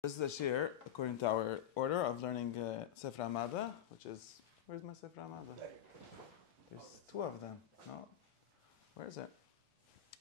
This is a shir according to our order of learning Sefer Hamada, which is, where's my Sefer Hamada? There's two of them. No, where is it?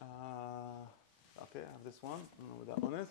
Okay, I have this one. I don't know what that one is.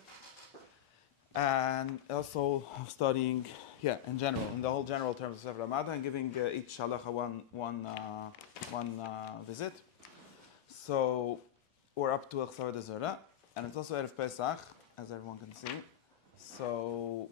And also studying, in general, in the whole general terms of Sefer Hamada, and giving each halacha one visit. So we're up to Hilchos Avoda Zara, and it's also Erev Pesach, as everyone can see. So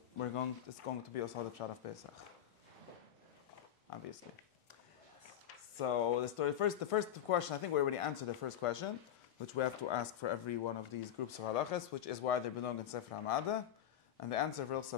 it's going to be also the Pshat of Pesach, obviously. So the first question, I think we already answered the first question, which we have to ask for every one of these groups of halachos, which is why they belong in Sefer Hamada. And the answer for Hilchos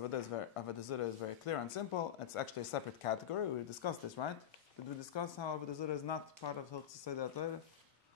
Avoda Zara is very clear and simple. It's actually a separate category. We discussed this, right? Did we discuss how Avoda Zara is not part of Hilchos Avoda Zara?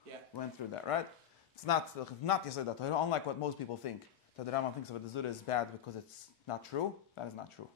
Yeah. Went through that, right? It's not Yesod HaTorah, unlike what most people think. That the Rambam thinks Avoda Zara is bad because it's not true. That is not true.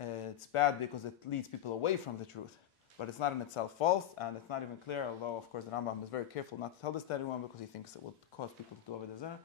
It's bad because it leads people away from the truth. But it's not in itself false, and it's not even clear, although, of course, the Rambam is very careful not to tell this to anyone because he thinks it will cause people to do Avoda Zara.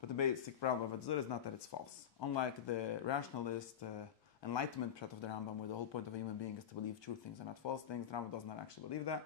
But the basic problem of Avoda Zara is not that it's false. Unlike the rationalist, enlightenment pshat of the Rambam, where the whole point of a human being is to believe true things and not false things, the Rambam does not actually believe that.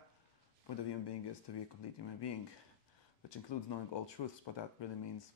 The point of a human being is to be a complete human being, which includes knowing all truths, but that really means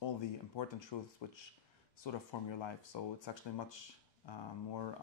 all the important truths which sort of form your life. So it's actually much more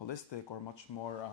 holistic, or much more.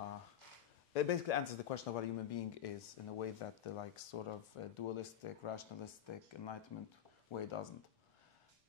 It basically answers the question of what a human being is in a way that the sort of dualistic, rationalistic, enlightenment way doesn't.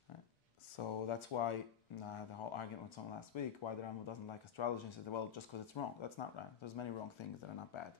Right? So that's why the whole argument with someone last week, why the Rambam doesn't like astrology, and said, well, just because it's wrong. That's not right. There's many wrong things that are not bad,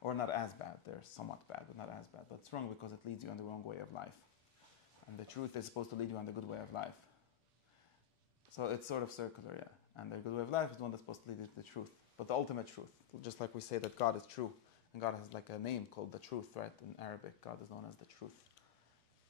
or not as bad. They're somewhat bad, but not as bad. But it's wrong because it leads you on the wrong way of life. And the truth is supposed to lead you on the good way of life. So it's sort of circular, yeah. And the good way of life is the one that's supposed to lead you to the truth. But the ultimate truth, just like we say that God is true, and God has like a name called the truth, right? In Arabic, God is known as the truth.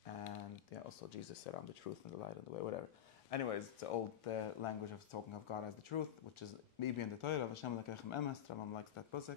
And also Jesus said, I'm the truth and the light and the way, whatever. Anyways, it's the old language of talking of God as the truth, which is maybe in the Torah, Hashem lekechem emes, Rambam likes that pasuk.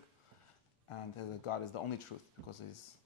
And God is the only truth, because He's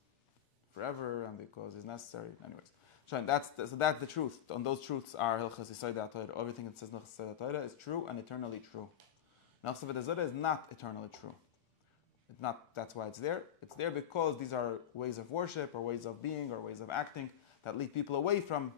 forever and because He's necessary. Anyways. So that's the truth. And those truths are Hilchos Avoda Zara. Everything that says Hilchos Avoda Zara is true and eternally true. Hilchos Avoda Zara is not eternally true. It's not. That's why it's there. It's there because these are ways of worship, or ways of being, or ways of acting that lead people away from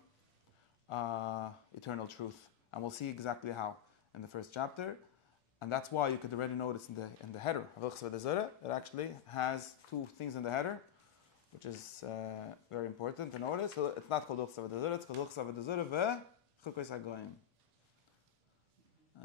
eternal truth. And we'll see exactly how in the first chapter. And that's why you could already notice in the header of Hilchos Avoda Zara, it actually has two things in the header, which is very important to notice. So it's not called Hilchos Avoda Zara, it's called Hilchos Avoda Zara v'Chukos HaGoyim.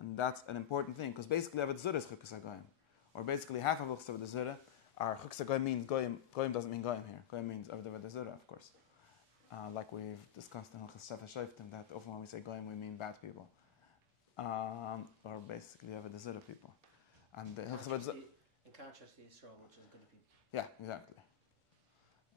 And that's an important thing, because basically Avoda Zara is Chukos HaGoyim. Or basically half of Hilchos Avoda Zara are Chukos HaGoyim means Goyim. Goyim doesn't mean Goyim here. Goyim means Avoda Zara, of course. Like we've discussed in Hilchos Shoftim, that often when we say Goyim, we mean bad people. Or basically Avoda Zara people. And Hilchos Avoda Zara, in contrast to Yisrael, which is good people. Yeah, exactly.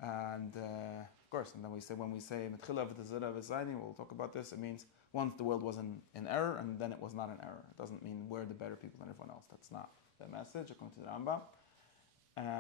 And of course, and then when we say Metchila Avoda Zara v'Zayni, we'll talk about this. It means once the world was in error, and then it was not in error. It doesn't mean we're the better people than everyone else. That's not the message according to the Rambam.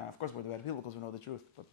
Of course, we're the better people because we know the truth, but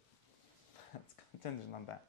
it's contingent on that.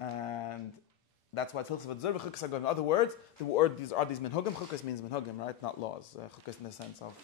And that's why it's Hilchos Avoda Zara v'Chukos HaGoyim. In other words, these minhagim. Chukos means minhagim, right? Not laws. Chukos in the sense of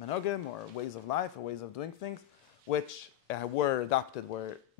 minhagim, or ways of life, or ways of doing things, which were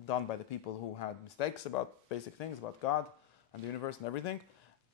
done by the people who had mistakes about basic things, about God and the universe and everything.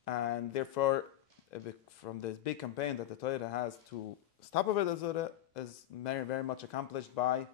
And therefore, from this big campaign that the Torah has to stop Avoda Zara is very, very much accomplished by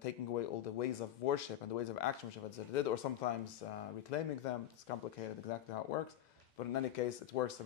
taking away all the ways of worship and the ways of action which Avoda Zara did, or sometimes reclaiming them. It's complicated exactly how it works. But in any case, it works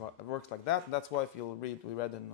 like that. And that's why if you'll read, we read in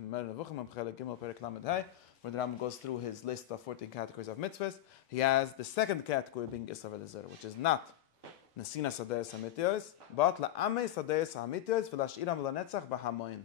Meren Nevuchim, Chelek Gimel, Perek Lamed Hay, where the Rambam goes through his list of 14 categories of mitzvahs. He has the second category being Isra Avoda Zara, which is not Nesina Sadeis HaMityos, but La'amei Sadeis HaMityos v'Lash'iram L'Netzach B'Hamoin.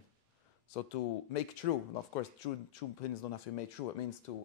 So to make true, and of course true opinions don't have to be made true, it means to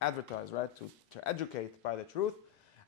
advertise, right? To educate by the truth,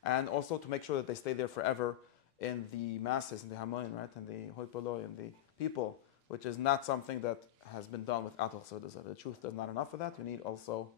and also to make sure that they stay there forever in the masses, in the Hamoin, right? And the Hoi Polloi, and the people, which is not something that has been done without Hilchos Avoda Zara. The truth does not enough for that. You need also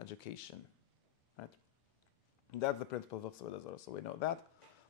education, right? And that's the principle of Hilchos Avoda Zara. So we know that.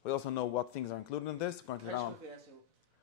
We also know what things are included in this, according to the Rambam.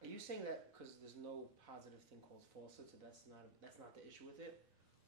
Are you saying that because there's no positive thing called falsehood, so that's not the issue with it?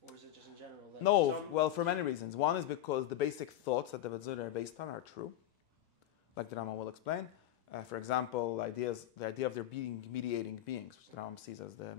Or is it just in general? That No, well, for many reasons. One is because the basic thoughts that the Avoda Zara are based on are true, like the Rambam will explain. For example, the idea of there being mediating beings, which the Rambam sees as the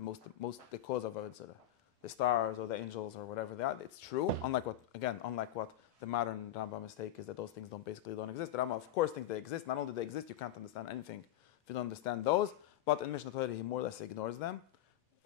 the cause of Avoda Zara, the stars or the angels or whatever they are. It's true. Unlike what the modern Rambam mistake is that those things don't exist. The Rambam, of course, think they exist. Not only do they exist, you can't understand anything if you don't understand those. But in Mishnah Torah, he more or less ignores them.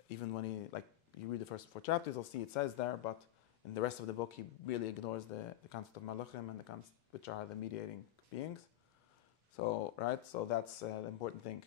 Even when you read the first 4 chapters, you'll see it says there, but in the rest of the book, he really ignores the concept of malachim and the concept which are the mediating beings. So that's the important thing.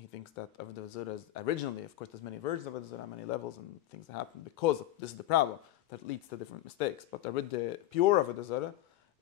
He thinks that Avoda Zara is originally, of course, there's many versions of Avoda Zara, many levels and things that happen because this is the problem that leads to different mistakes. But the pure Avoda Zara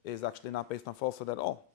is actually not based on falsehood at all.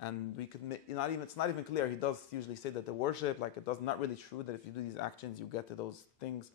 And it's not even clear. He does usually say that the worship, not really true that if you do these actions, you get to those things.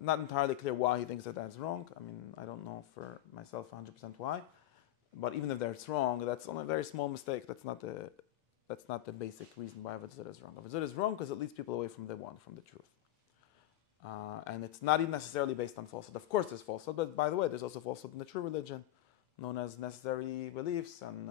Not entirely clear why he thinks that that's wrong. I mean, I don't know for myself 100% why. But even if that's wrong, that's only a very small mistake. That's not the basic reason why Avoda Zara is wrong. Avoda Zara is wrong because it leads people away from the truth. And it's not even necessarily based on falsehood. Of course there's falsehood, but by the way, there's also falsehood in the true religion, known as necessary beliefs. And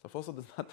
so falsehood is not,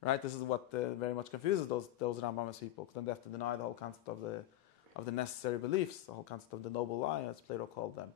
right? This is what very much confuses those Rambamist people. Because then they have to deny the whole concept of the necessary beliefs, the whole concept of the noble lie, as Plato called them.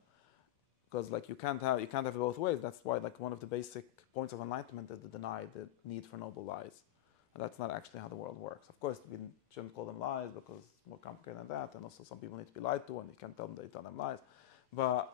Because you can't have it both ways. That's why one of the basic points of enlightenment is to deny the need for noble lies. And that's not actually how the world works. Of course, we shouldn't call them lies because it's more complicated than that. And also some people need to be lied to and you can't tell them that you tell them lies. But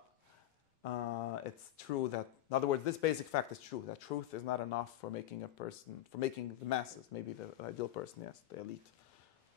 it's true that, in other words, this basic fact is true. That truth is not enough for making the masses, maybe the ideal person, yes, the elite.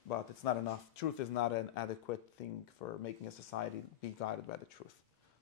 But it's not enough. Truth is not an adequate thing for making a society be guided by the truth.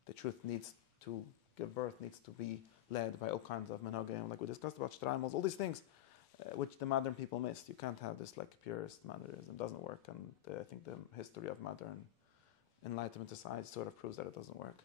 The truth needs to give birth, needs to be led by all kinds of menhagim, like we discussed about shtraimels, all these things which the modern people missed. You can't have this purist modernism. It doesn't work. And I think the history of modern enlightenment society sort of proves that it doesn't work.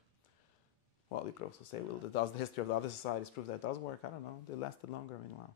Well, you could also say, does the history of the other societies prove that it does work? I don't know. They lasted longer, meanwhile.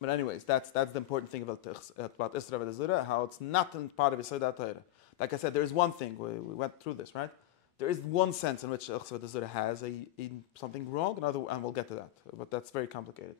But anyways, that's the important thing about Isra Avoda Zara, how it's not part of Yesod Torah. Like I said, there is one thing, we went through this, right? There is one sense in which Hilchos Avoda Zara has something wrong, and we'll get to that. But that's very complicated.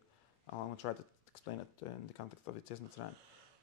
I'm going to try to explain it in the context of Yetzias Mitzrayim.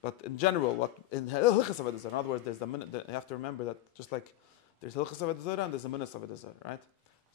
But in general, in Hilchos Avoda Zara, in other words, there's you have to remember that just like there's Hilchos Avoda Zara and there's the Maimonides Avoda Zara, right?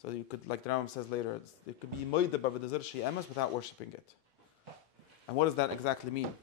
So you could, like the Rambam says later, it could be Moed Avoda Zara Shei Emes without worshipping it. And what does that exactly mean?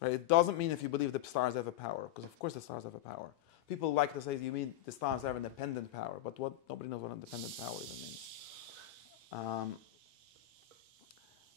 Right? It doesn't mean if you believe the stars have a power, because of course the stars have a power. People like to say, you mean the stars have independent power, but nobody knows what independent power even means.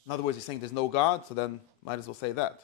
In other words, you're saying there's no God, so then might as well say that.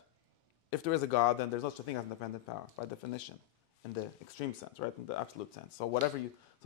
If there is a God, then there's no such a thing as independent power, by definition, in the extreme sense, right? In the absolute sense. So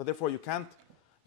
therefore you can't,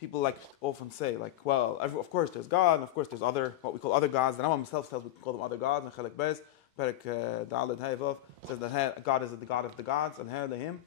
people often say, well, of course there's God, and of course there's what we call other gods. The Rambam himself tells we call them other gods, and Chelek Bez, Perek Daled Hayvav, says that God is the God of the gods, and Her Lehim,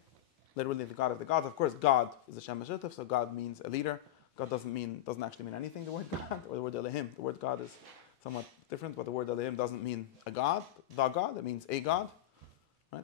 literally the God of the gods. Of course, God is a Shem HaShutaf, so God means a leader. God doesn't actually mean anything, the word God, or the word Elohim. The word God is somewhat different, but the word Elohim doesn't mean a God, the God, it means a God, right?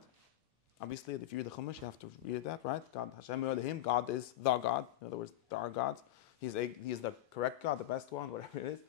Obviously, if you read the Chumash, you have to read that, right? God, Hashem Elohim, God is the God. In other words, there are gods. He is the correct God, the best one, whatever it is.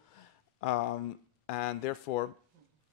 And therefore,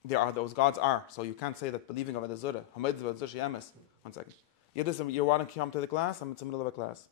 those gods are. So you can't say that believing of Avoda Zara, Hamed Avoda Zara She'emes. 1 second. You want to come to the class? I'm in the middle of a class.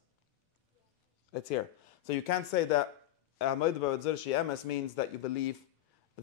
It's here. So you can't say that Hamed Avoda Zara She'emes means that you believe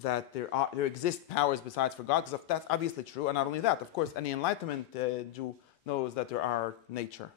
that there exist powers besides for God, because that's obviously true. And not only that, of course, any Enlightenment Jew knows that there are nature,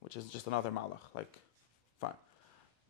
which is just another malach. Fine.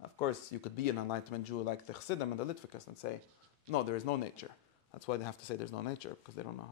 Of course, you could be an Enlightenment Jew like the Chassidim and the Litvikas and say, no, there is no nature. That's why they have to say there's no nature, because they don't know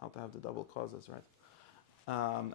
how to have the double causes, right?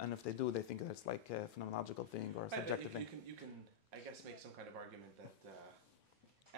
And if they do, they think that's a phenomenological thing or a subjective thing. You can, I guess, make some kind of argument that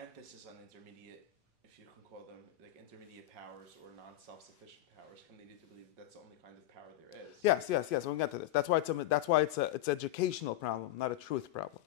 emphasis on intermediate, if you can call them intermediate powers or non-self-sufficient powers, can lead you to believe that's the only kind of power there is. Yes. We'll get to this. That's why it's an educational problem, not a truth problem,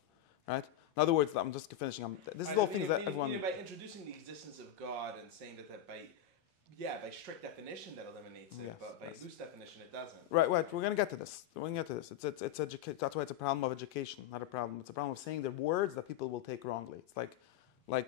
right? In other words, I'm just finishing. This is all things that everyone... By introducing the existence of God and saying that by strict definition that eliminates it, but by loose definition it doesn't. Right. We're going to get to this. That's why it's a problem of education, not a problem. It's a problem of saying the words that people will take wrongly. It's like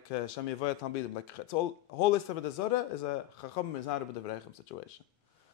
Shami Voya Talmidim. Like it's all whole list of the Zara is a Chacham Mizar B'Devreichem situation.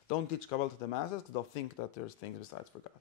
Don't teach Kabbalah to the masses because they'll think that there's things besides for God.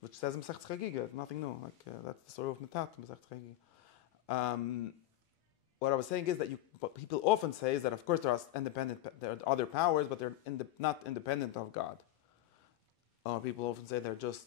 Which says in Masechet Chagiga, nothing new. That's the story of Metat Masechet Chagiga. What I was saying is that what people often say is that of course there are other powers, but they're not independent of God. People often say they're just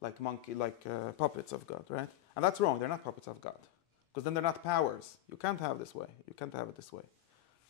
puppets of God, right? And that's wrong. They're not puppets of God, because then they're not powers. You can't have this way. You can't have it this way.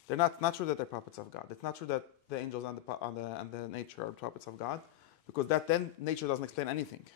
They're not true that they're puppets of God. It's not true that the angels and the nature are puppets of God, because then nature doesn't explain anything.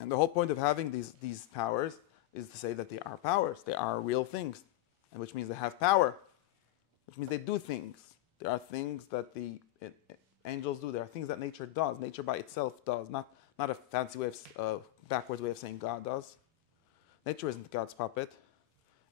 And the whole point of having these powers is to say that they are powers. They are real things, and which means they have power, which means they do things. There are things that the angels do. There are things that nature does. Nature by itself does, not a fancy way of backwards way of saying God does. Nature isn't God's puppet.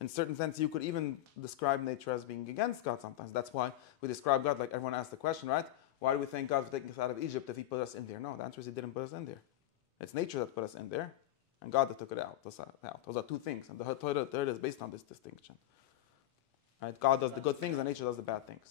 In a certain sense, you could even describe nature as being against God sometimes. That's why we describe God like everyone asked the question, right? Why do we thank God for taking us out of Egypt if He put us in there? No, the answer is He didn't put us in there. It's nature that put us in there, and God that took it out. Those are two things, and the third is based on this distinction. Right? God does the good things, and nature does the bad things.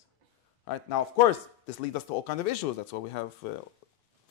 Right? Now, of course, this leads us to all kinds of issues. That's why we have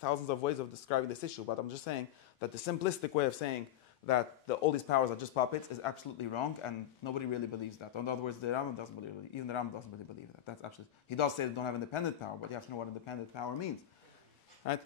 thousands of ways of describing this issue. But I'm just saying that the simplistic way of saying that all these powers are just puppets is absolutely wrong, and nobody really believes that. In other words, the Rambam doesn't believe it. Even the Rambam doesn't really believe that. That's absolutely. He does say they don't have independent power, but you have to know what independent power means, right?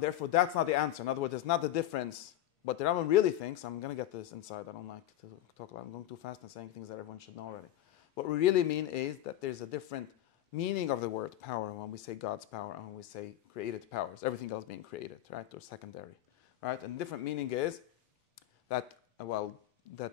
Therefore, that's not the answer. In other words, there's not the difference. What the Rambam really thinks, I'm going to get to this inside. I don't like to talk about it. I'm going too fast and saying things that everyone should know already. What we really mean is that there's a different meaning of the word power when we say God's power and when we say created powers. Everything else being created, right, or secondary, right? And the different meaning is that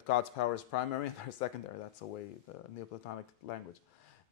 God's power is primary and they're secondary. That's the way the Neoplatonic language.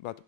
But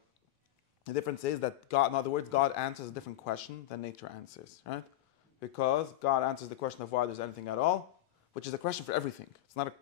the difference is that God, in other words, God answers a different question than nature answers, right? Because God answers the question of why there's anything at all, which is a question for everything. It's not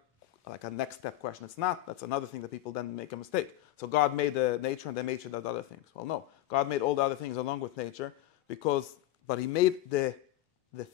like a next step question. It's not. That's another thing that people then make a mistake. So God made the nature and then nature does other things. Well, no. God made all the other things along with nature but He made the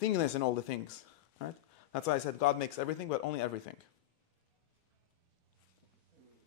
thingness in all the things, right? That's why I said God makes everything, but only everything.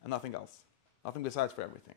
And nothing else. Nothing besides for everything.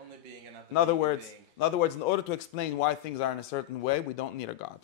Only being and not in other words, in order to explain why things are in a certain way, we don't need a God.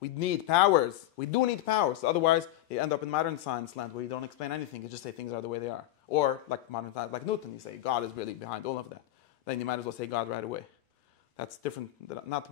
We need powers. We do need powers. Otherwise, you end up in modern science land where you don't explain anything. You just say things are the way they are. Or like modern science, like Newton, you say God is really behind all of that. Then you might as well say God right away. That's different. Not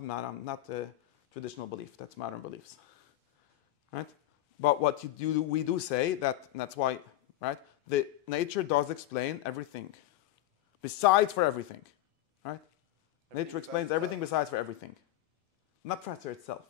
traditional belief. That's modern beliefs, right? But what we do say that, and that's why, right? The nature does explain everything, besides for everything, right? Nature explains everything besides for everything, not for itself.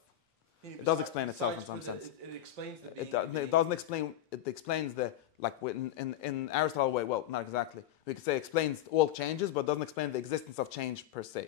It does explain itself in some sense. It explains the it doesn't explain. It explains in Aristotle way. Well, not exactly. We could say explains all changes, but doesn't explain the existence of change per se,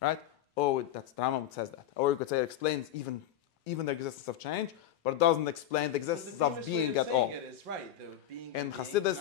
right? Oh, that's the Rambam says that. Or you could say it explains even the existence of change, but it doesn't explain the existence of being at all. It is right. The being in Hasidus,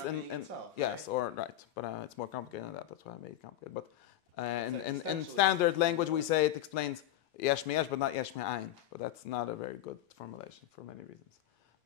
yes, right? Or right, but it's more complicated than that. That's why I made it complicated. But in standard language, we say it explains yesh me yesh, but not yesh me ayin. But that's not a very good formulation for many reasons.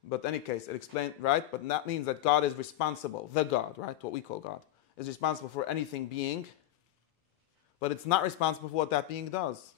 But in any case, it explains, right? But that means that God is responsible. The God, right? What we call God is responsible for anything being, but it's not responsible for what that being does.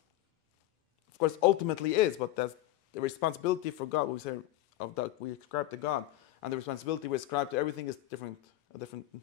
Of course, ultimately is, but that's the responsibility for God. We say we ascribe to God, and the responsibility we ascribe to everything is different.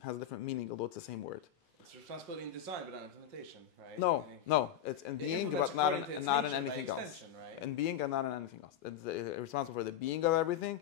Has a different meaning, although it's the same word. It's responsibility in design, but not implementation, right? No, it's in being, but not in anything else. Right? In being and not in anything else. It's responsible for the being of everything,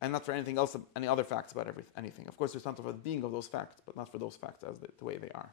and not for anything else, any other facts about anything. Of course, it's responsible for the being of those facts, but not for those facts as the way they are.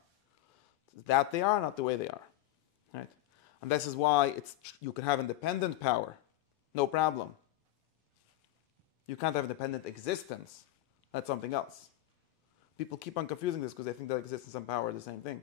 That they are, not the way they are, right? And this is why you can have independent power, no problem. You can't have independent existence. That's something else. People keep on confusing this because they think that existence and power are the same thing.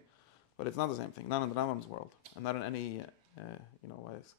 But it's not the same thing. Not in the Rambam's world. And not in any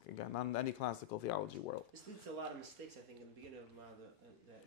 Again, not in any classical theology world. This leads to a lot of mistakes, I think, in the beginning of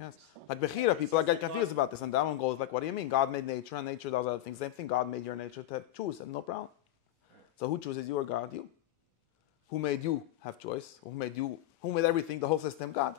Yes. Like Bechira, people get confused about this, and that one goes like, what do you mean? God made nature, and nature does other things. Same thing, God made your nature to choose, and no problem. So who chooses you or God? You. Who made you have choice? Who made everything, the whole system? God.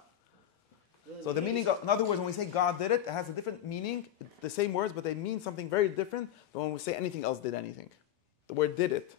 So the meaning in other words, when we say God did it, it has a different meaning, the same words, but they mean something very different than when we say anything else did anything. The word did it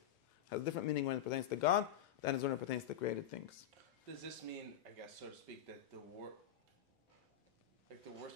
has a different meaning when it pertains to God than when it pertains to created things. Does this mean, I guess, so to speak, that the worst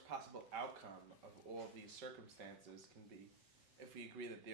possible outcome of all these circumstances can be, if we agree that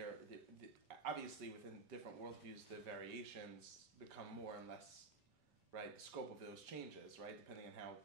obviously within different worldviews, the variations become more and less, right? The scope of those changes, right? Depending on how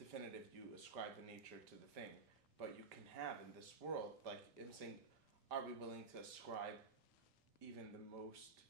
definitive you ascribe the nature to the thing. But you can have in this world, like I'm saying, are we willing to ascribe even the most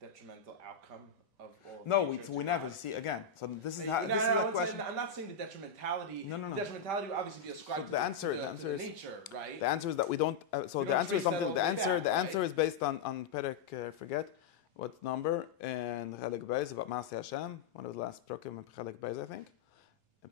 detrimental outcome of all? No, we never see again. So this is the question. I'm not saying the detrimentality. No. The detrimentality will obviously be ascribed So the answer is nature, right? The answer is that we don't. The answer is something. The answer is based on Perek. Forget what number and Chelek Beis about Masei Hashem. One of the last prokim in Chelek Beis, I think.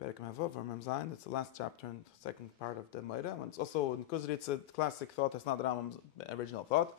Perek Mevov or Mem Zayin. It's the last chapter and second part of the Moira. And it's also in Kuzri. It's a classic thought. It's not Rambam's original thought.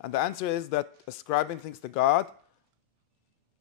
And the answer is that ascribing things to God,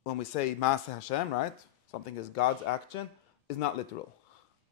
when we say Masei Hashem, right? Something is God's action, is not literal.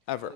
Ever.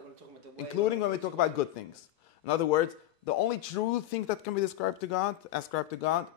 Including when we talk about good things. In other words, the only true thing that can be ascribed to God,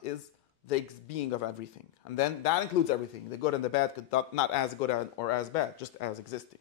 is the being of everything. And then that includes everything. The good and the bad, not as good or as bad, just as existing.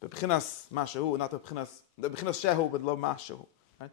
The b'chinas mashehu, not the b'chinas shehu, but lo mashehu. Right?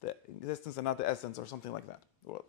The existence and not the essence, or something like that. Well,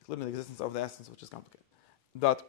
including the existence of the essence, which is complicated. That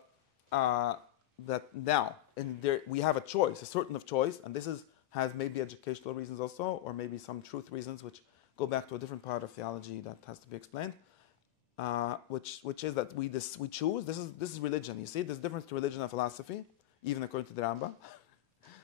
now, we have a choice, a certain of choice, and this has maybe educational reasons also, or maybe some truth reasons, which go back to a different part of theology that has to be explained. Which is that we choose. This is religion. You see, there's a difference to religion and philosophy, even according to the Rambam.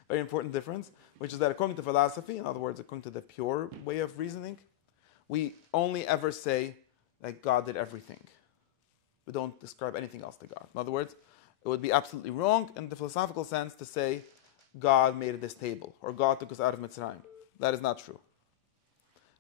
Very important difference, which is that according to philosophy, in other words, according to the pure way of reasoning, we only ever say that God did everything. We don't describe anything else to God. In other words, it would be absolutely wrong in the philosophical sense to say God made this table or God took us out of Mitzrayim. That is not true.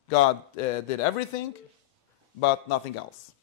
God did everything, but nothing else.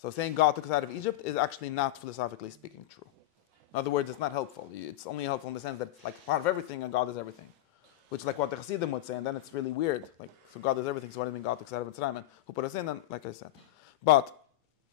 So saying God took us out of Egypt is actually not philosophically speaking true. In other words, it's not helpful. It's only helpful in the sense that it's like part of everything and God is everything. Which is like what the Hasidim would say, and then it's really weird. Like, so God is everything, so what do you mean God took us out of Mitzrayim? And who put us in? And like I said. But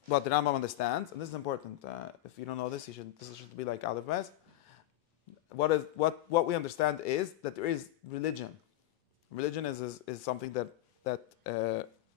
the Rambam understands, and this is important. If you don't know this, this should be like Aleph Beis. What we understand is that there is religion. Religion is something that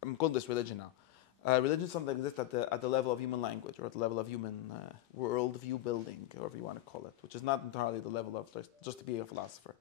I'm calling this religion now. Religion is something that exists at the level of human language, or at the level of human worldview building, however you want to call it, which is not entirely the level of just to be a philosopher.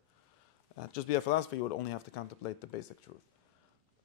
Just be a philosopher, you would only have to contemplate the basic truth.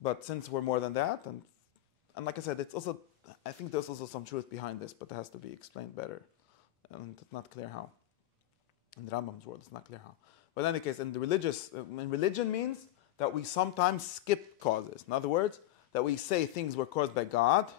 But since we're more than that, and like I said, I think there's also some truth behind this, but it has to be explained better. And it's not clear how. In the Rambam's world, it's not clear how. But in any case, religion means that we sometimes skip causes. In other words, that we say things were caused by God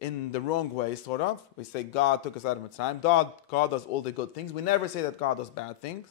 in the wrong way, sort of. We say God took us out of Mitzrayim. God does all the good things. We never say that God does bad things.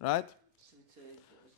Right?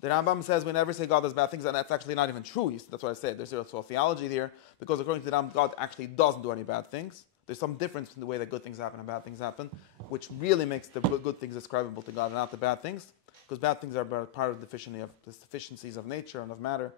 The Rambam says we never say God does bad things, and that's actually not even true. That's what I said. There's also a theology there, because according to the Rambam, God actually doesn't do any bad things. There's some difference in the way that good things happen and bad things happen, which really makes the good things ascribable to God and not the bad things, because bad things are part of the deficiencies of nature and of matter,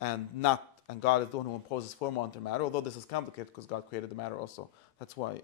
and God is the one who imposes form onto matter, although this is complicated because God created the matter also. That's why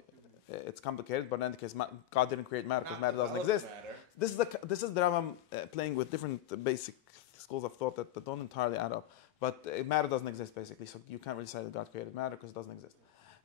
it's complicated, but in any case, God didn't create matter because matter doesn't exist. This is the Rambam playing with different basic schools of thought that don't entirely add up. But matter doesn't exist, basically, so you can't really say that God created matter because it doesn't exist.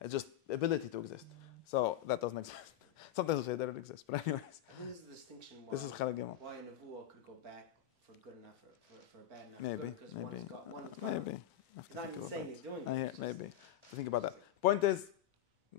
It's just ability to exist. So that doesn't exist. Sometimes we say that it exists, but anyways. I think this is the distinction This is Chelek Gimel. Why a nevuah could go back for good enough, for bad enough. Maybe. Maybe. He's not even saying he's doing it. Maybe. Think about that. Point is,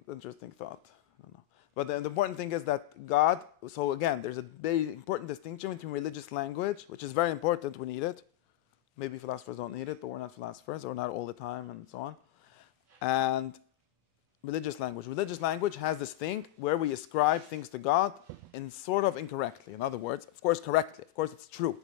interesting thought. I don't know. But the important thing is that God, so again, there's a very important distinction between religious language, which is very important, we need it. Maybe philosophers don't need it, but we're not philosophers, or not all the time, and so on. And religious language. Religious language has this thing where we ascribe things to God in sort of incorrectly. In other words, of course, correctly. Of course, it's true.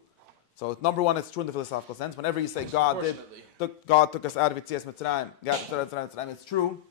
So number one, it's true in the philosophical sense. Whenever you say God took us out of Yitzias Mitzrayim, it's true.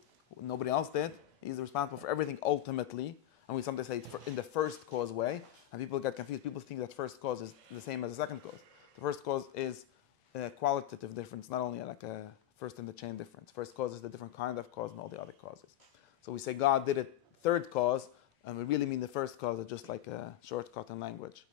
Nobody else did. He's responsible for everything ultimately. And we sometimes say in the first cause way. And people get confused. People think that first cause is the same as the second cause. The first cause is a qualitative difference, not only like a first in the chain difference. First cause is the different kind of cause and all the other causes. So we say God did it third cause, and we really mean the first cause is just like a shortcut in language,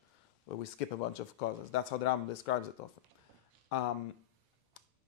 where we skip a bunch of causes. That's how the Rambam describes it often.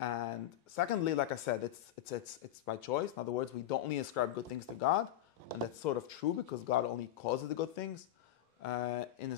And secondly, like I said, it's by choice. In other words, we don't only ascribe good things to God, and that's sort of true because God only causes the good things. In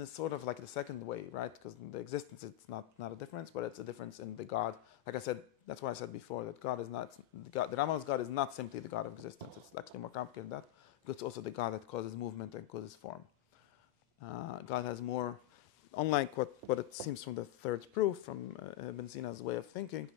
a sort of like the second way, right? Because in the existence, it's not a difference, but it's a difference in the God. Like I said, that's why I said before that God is not the Rambam's God is not simply the God of existence. It's actually more complicated than that. It's also the God that causes movement and causes form. God has more, unlike what it seems from the third proof from Ibn Sina's way of thinking.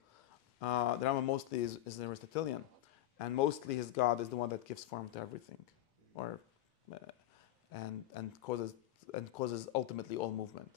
The Rambam mostly is an Aristotelian, and mostly his God is the one that gives form to everything, or and causes ultimately all movement.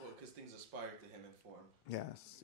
Well, because things aspire to him in form. Yes.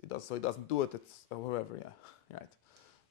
He does. So he doesn't do it. It's whoever. Yeah, right.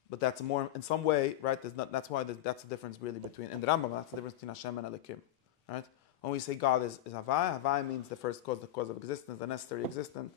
But that's more in some way, right? That's why that's the difference really between in the Rambam. That's the difference between Hashem and Elokim, right? When we say God is Havai, Havai means the first cause, the cause of existence, the necessary existence,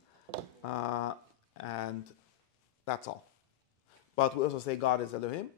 and that's all. But we also say God is Elohim.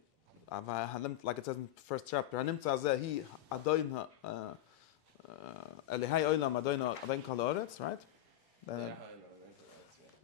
Like it says in the first chapter, right?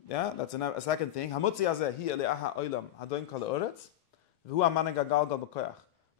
Yeah, that's a second thing. In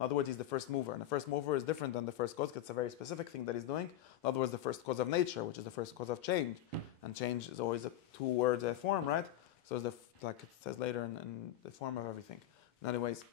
other words, he's the first mover. And the first mover is different than the first cause. It's a very specific thing that he's doing. In other words, the first cause of nature, which is the first cause of change. And change is always a two words form, right? So it's like it says later in the form of everything. In other ways,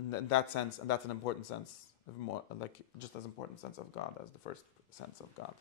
in that sense, and that's an important sense, more like just as important sense of God as the first sense of God.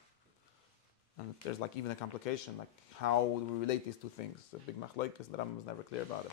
And there's like even a complication, like how do we relate these two things? A big machlokes, the Rambam was never clear about it.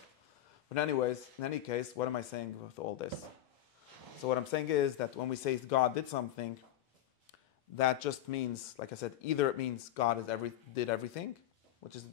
But anyways, in any case, what am I saying with all this? So what I'm saying is that when we say God did something, that just means, like I said, either it means God did everything,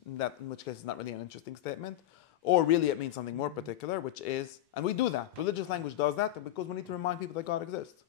in which case it's not really an interesting statement, or really it means something more particular, which is, and we do that. Religious language does that because we need to remind people that God exists.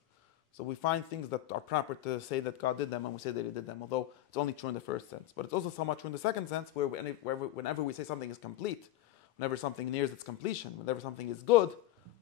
So we find things that are proper to say that God did them, and we say that He did them, although it's only true in the first sense. But it's also somewhat true in the second sense, where whenever we say something is complete, whenever something nears its completion, whenever something is good,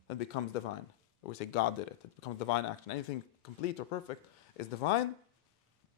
it becomes divine. Or we say God did it. It becomes divine action. Anything complete or perfect is divine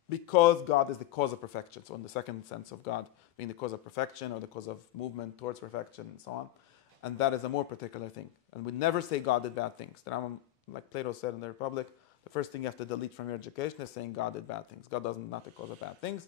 because God is the cause of perfection. So in the second sense of God being the cause of perfection or the cause of movement towards perfection and so on. And that is a more particular thing. And we never say God did bad things. The Rambam, like Plato said in the Republic, the first thing you have to delete from your education is saying God did bad things. God doesn't not the cause of bad things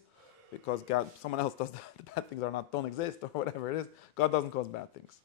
because someone else does the bad things don't exist or whatever it is. God doesn't cause bad things.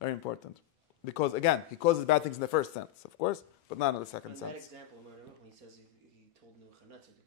Very important. Because again, He causes bad things in the first sense, of course, but not in the second sense. That example, when he says he told Nebuchadnezzar to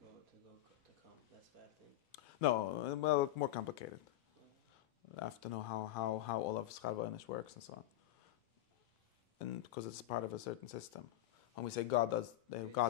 come, that's a bad thing. No, well, more complicated. I have to know how all of Schar V'Onish works and so on. And because it's part of a certain system. When we say God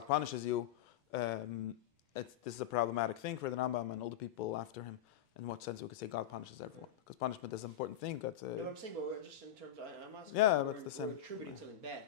punishes you, this is a problematic thing for the Rambam and all the people after him. In what sense we could say God punishes everyone? Because punishment is an important thing. That's I'm saying, but we're just in terms of, I'm asking. Yeah, but it's the same. We're attributing something bad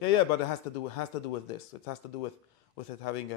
to Yeah, but it has to do with this. It has to do with it having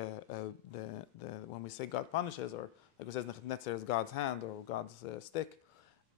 when we say God punishes, or like it says Nebuchadnezzar is God's hand or God's stick.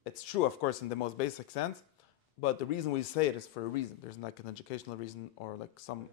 It's true, of course, in the most basic sense, but the reason we say it is for a reason. There's like an educational reason, or like some.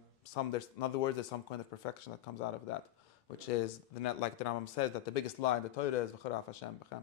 There's, in other words, there's some kind of perfection that comes out of that, which is like the Rambam says that the biggest lie in the Torah is V'choraf Hashem b'chem,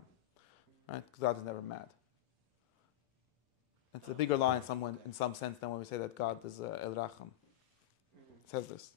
right? Because God is never mad. It's a bigger lie in some sense than when we say that God is El Racham. It says this,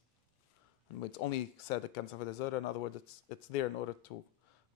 and it's only said against Avoda Zara. In other words, it's there in order to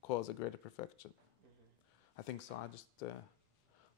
cause a greater perfection. I think so. I just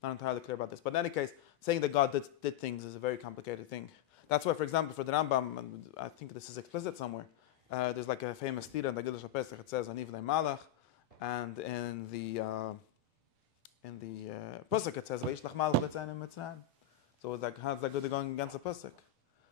not entirely clear about this, but in any case, saying that God did things is a very complicated thing. That's why, for example, for the Rambam, and I think this is explicit somewhere, there's like a famous tira in the Giddush HaPesach. It says Aniv Malach, and in the Pasuk it says Vayishlach Malach B'Tzayin Mitzrayim. So it's like, how's that good going against a pasuk?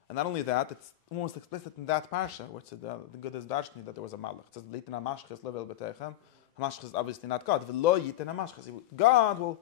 And not only that, it's almost explicit in that parsha, where it said the good is Darshni, that there was a malach. It says, Leitin HaMashchis level b'teichem. HaMashchis is obviously not God. V'lo yitin HaMashchis. God will,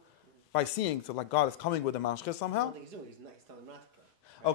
by seeing, so like God is coming with a mashchis somehow. I don't think he's doing. He's telling him not to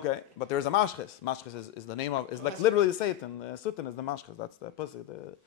pray. Okay, but there is a mashchis. Mashchis is the name of, is like literally the Satan. Sutan is the mashchis. That's the pasuk. The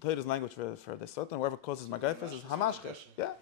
Torah's language for the Satan. Whoever causes Magayfis is HaMashchis. Yeah,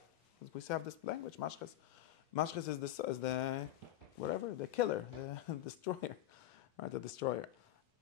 we have this language, mashchis. Mashchis is the whatever, the killer, the destroyer. Right, the destroyer.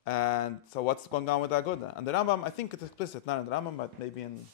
And so what's going on with the Aguda? And the Rambam, I think it's explicit, not in the Rambam, but maybe in,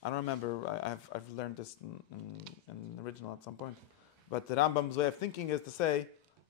I don't remember, I've learned this in the original at some point. But the Rambam's way of thinking is to say,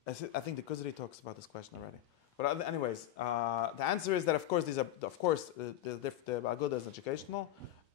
I think the Kuzri talks about this question already. But anyways, the answer is that of course the Aguda is educational.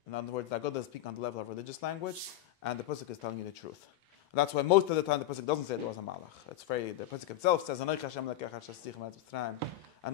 In other words, the Aguda is speaking on the level of religious language, and the Pasuk is telling you the truth. And that's why most of the time the pasuk doesn't say there was a malach. It's the pasuk itself says and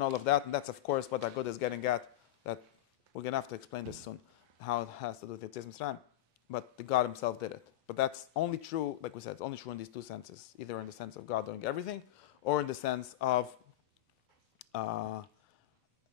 all of that, and that's of course what Agud is getting at. That we're gonna have to explain this soon, how it has to do with Yetzias Mitzrayim. But the God Himself did it. But that's only true, like we said, it's only true in these two senses: either in the sense of God doing everything, or in the sense of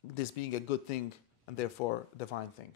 this being a good thing and therefore a divine thing.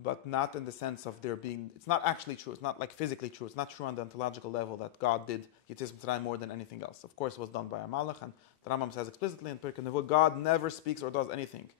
But not in the sense of there being, it's not actually true, it's not like physically true, it's not true on the ontological level that God did Yetzias Mitzrayim more than anything else. Of course it was done by a malach, and the Rambam says explicitly in Pirkei Nevuah, God never speaks or does anything.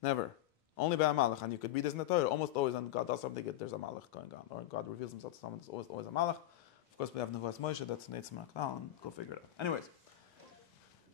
Never. Only by a malach, and you could read this in the Torah, almost always when God does something, there's a malach going on, or God reveals Himself to someone, there's always a malach. Of course we have Nevuas Moshe, that's Neitz Malach, and go figure it out. Anyways,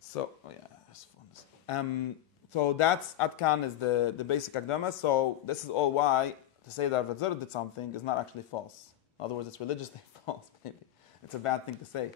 so, so that's Atkan is the basic Akdama. So this is all why to say that Avoda Zara did something is not actually false. In other words, it's religiously false. Maybe it's a bad thing to say,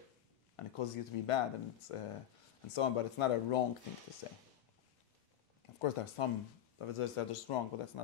and it causes you to be bad, and it's and so on. But it's not a wrong thing to say. Of course, there are some Avoda Zara that are just wrong, but that's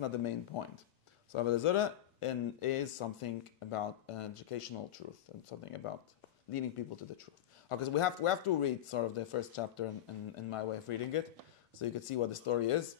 not the main point. So Avoda Zara is something about educational truth and something about leading people to the truth. Because we have to read sort of the first chapter in my way of reading it, so you can see what the story is,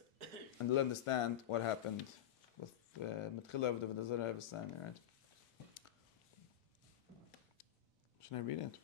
and you'll understand what happened with Mitchila of the Avoda Zara saying, right? Should I read it?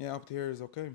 Yeah, up to here is okay.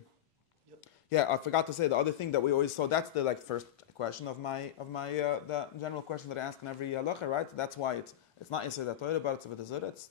Yep. Yeah, I forgot to say the other thing that we always, so that's the first question of my the general question that I ask in every halacha, right? That's why it's not Yesod Torah, but it's Avoda Zara. It's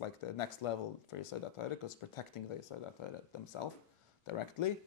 like the next level for Yesod Torah, because protecting the Yesod Torah themselves directly.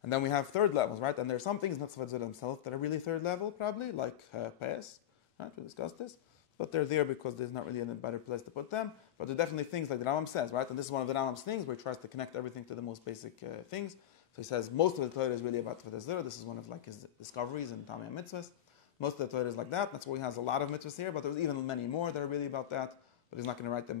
And then we have third levels, right? And there are some things not Avoda Zara themselves that are really third level, probably, like Pes, right? We discussed this. But they're there because there's not really a better place to put them. But there are definitely things like the Rambam says, right? And this is one of the Rambam's things where he tries to connect everything to the most basic things. So he says most of the Torah is really about Avoda Zara. This is one of like his discoveries in Tamei Mitzvahs. Most of the Torah is like that. That's why he has a lot of mitzvahs here. But there's even many more that are really about that. But he's not going to write them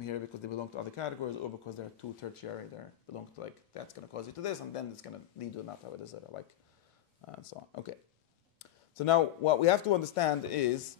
here because they belong to other categories, or because they're too tertiary. They belong to like that's going to cause you to this, and then it's going to lead to not Avoda Zara, like and so on. Okay. So now what we have to understand is.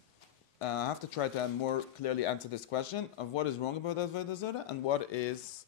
I have to try to more clearly answer this question of what is wrong about Avoda Zara and what is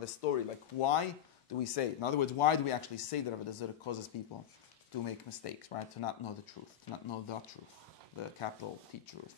the story. Like, why do we say it? In other words, why do we actually say that Avoda Zara causes people to make mistakes, right? To not know the truth, to not know the truth, the capital T truth.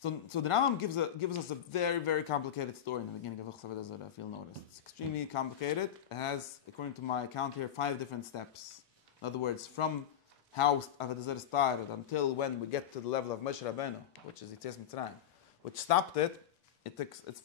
So the Rambam gives us a very, very complicated story in the beginning of Hilchos Avoda Zara, if you'll notice. It's extremely complicated. It has, according to my account here, 5 different steps. In other words, from how Avoda Zara started until when we get to the level of Moshe Rabbeinu, which is Yetzias Mitzrayim, which stopped it.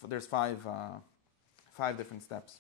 There's 5 different steps,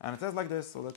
and it says like this. So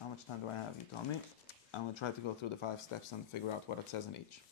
how much time do I have? You tell me. I'm going to try to go through the 5 steps and figure out what it says in each.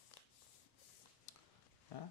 Yeah.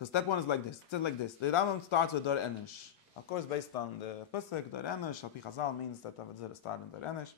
So step 1 is like this. It says like this. The Rambam starts with Dor Enish. Of course, based on the pasuk, Dor Enish, Al Pi Chazal means that Avoda Zara started in Dor Enish.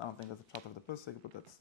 I don't think that's the pshat of the pasuk, but that's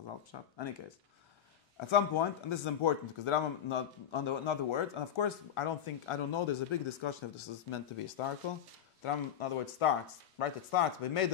Chazal pshat. Any case, at some point, and this is important because the Rambam, in other words, and of course, I don't know. There's a big discussion if this is meant to be historical. The Rambam, in other words, starts right. It starts. The men,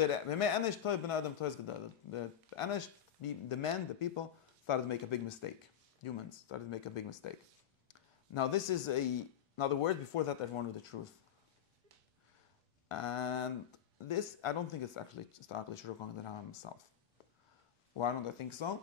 the people, started to make a big mistake. Humans started to make a big mistake. Now, this is in other words, before that, everyone knew the truth, and this, I don't think it's actually historically true according to the Rambam himself. Why don't I think so?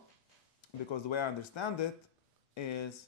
Because the way I understand it is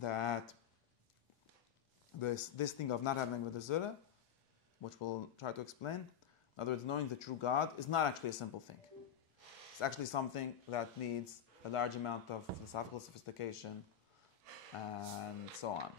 that this thing of not having Avoda Zara, which we'll try to explain. In other words, knowing the true God is not actually a simple thing. It's actually something that needs a large amount of philosophical sophistication and so on.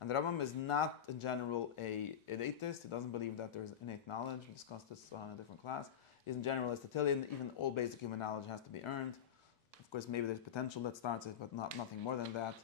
And the Rambam is not, in general, an atheist. He doesn't believe that there is innate knowledge. We discussed this on a different class. He's in general Aristotelian. Even all basic human knowledge has to be earned. Of course, maybe there's potential that starts it, but nothing more than that.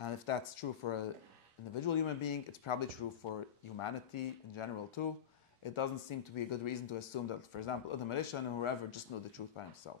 And if that's true for an individual human being, it's probably true for humanity in general too. It doesn't seem to be a good reason to assume that, for example, Adam Arishan or whoever just knew the truth by himself.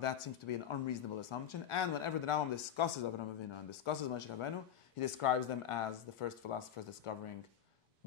That seems to be an unreasonable assumption. And whenever the Rambam discusses Avraham Avinu and discusses Moshe Rabbeinu, he describes them as the first philosophers discovering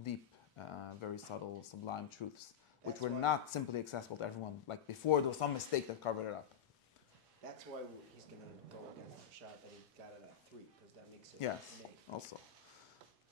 deep, very subtle, sublime truths, which were not simply accessible to everyone. Like before, there was some mistake that covered it up. That's why he's going to go against the shot that he got it at 3, because that makes it Yes, innate. also.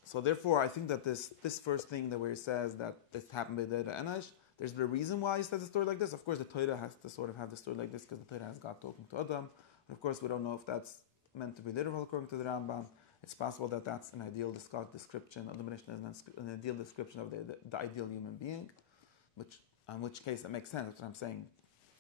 So therefore, I think that this first thing that where he says that this happened by Lederer Enash, there's the reason why he says a story like this. Of course, the Torah has to sort of have the story like this because the Torah has God talking to Adam. And of course, we don't know if that's meant to be literal according to the Rambam. It's possible that that's an ideal description of the Mishnah, an ideal description of the ideal human being, in which case it makes sense. That's what I'm saying.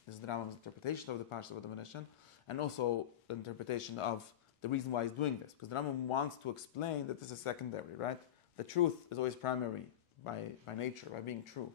This is the Rambam's interpretation of the Parsha of the Mishnah, and also the interpretation of the reason why he's doing this. Because the Rambam wants to explain that this is secondary, right? The truth is always primary by nature, by being true.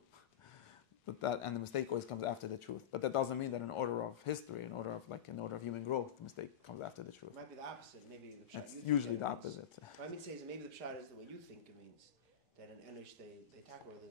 And the mistake always comes after the truth. But that doesn't mean that in order of history, in order of human growth, the mistake comes after the truth. It might be the opposite. Maybe the pshat It's you usually think the it means. opposite. What I mean to say is that maybe the pshat is the way you think it means. That in Enish they tackle the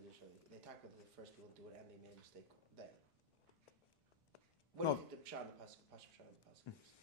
first people do it and they made a mistake there. What do you think the pshat in the pasuk, Pasha pshat in the pasuk is?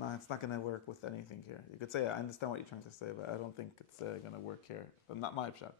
No, it's not going to work with anything here. You could say, I understand what you're trying to say, but I don't think it's going to work here. But not my pshat.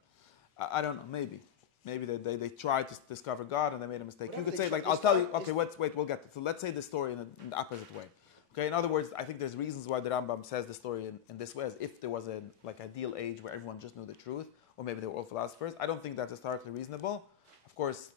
I don't know, maybe. Maybe they tried to discover God and they made a mistake. Whatever you could say, like, I'll tell you, okay, wait, we'll get to it. So let's say the story in the opposite way. Okay, in other words, I think there's reasons why the Rambam says the story in this way, as if there was a ideal age where everyone just knew the truth, or maybe they were all philosophers. I don't think that's historically reasonable. Of course,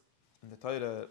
in the Torah, it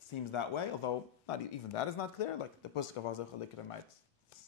seems that way, although not even that is not clear. Like the Pusuk of Azach Alikra might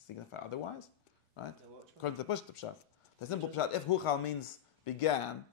signify otherwise, right? According to the Pusuk Pshat. The simple Pshat, if Huchal means began,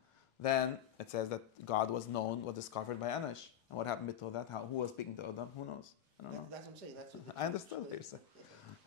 then it says that God was discovered by Enosh. And what happened before that? Who was speaking to Adam? Who knows? I don't know. That's what I'm saying. I understood what you're saying.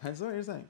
I understand what you're saying.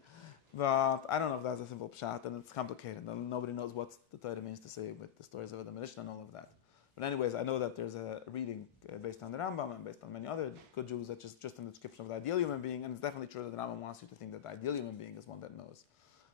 But I don't know if that's a simple pshat, and it's complicated. And nobody knows what the Torah means to say with the stories of the Mishnah and all of that. But anyways, I know that there's a reading based on the Rambam and based on many other good Jews that's just in the description of the ideal human being. And it's definitely true that the Rambam wants you to think that the ideal human being is one that knows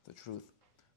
the truth.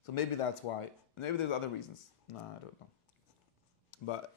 So maybe that's why. Maybe there's other reasons. No, I don't know. But,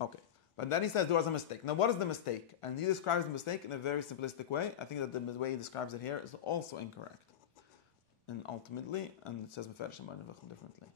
okay. But then he says there was a mistake. Now, what is the mistake? And he describes the mistake in a very simplistic way. I think that the way he describes it here is also incorrect. And ultimately, and it says differently.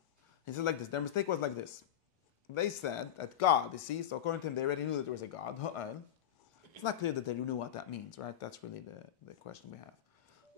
He says like this, their mistake was like this. They said that God, you see, so according to him, they already knew that there was a God. It's not clear that they knew what that means, right? That's really the question we have.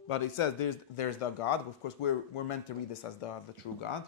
But he says there's the God. Of course, we're meant to read this as the true God.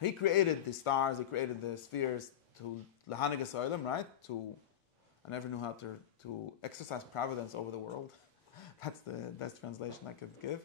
He created the stars, he created the spheres to Lahanigas Olam, right? I never knew how to exercise providence over the world. That's the best translation I could give.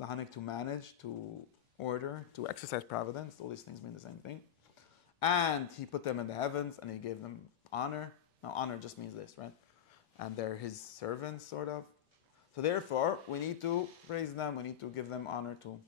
Lahanik, to manage, to order, to exercise providence. All these things mean the same thing. And he put them in the heavens and he gave them honor. Now, honor just means this, right? And they're his servants, sort of. So therefore, we need to praise them, we need to give them honor to.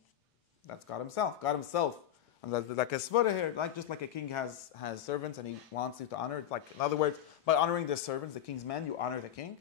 That's God himself. God himself. And like a svara here, just like a king has servants and he wants you to honor it. Like, in other words, by honoring the servants, the king's men, you honor the king.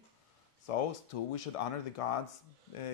So too, we should honor the God's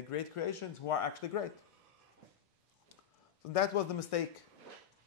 great creations who are actually great. So that was the mistake.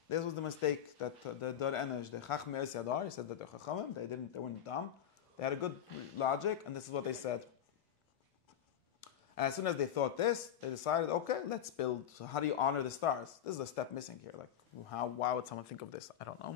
This was the mistake that the Dar Enesh, the Chachmei Yadar, he said that the Chachamim, they weren't dumb. They had a good logic, and this is what they said. And as soon as they thought this, they decided, okay, let's build. So how do you honor the stars? This is a step missing here. Like, why would someone think of this? I don't know.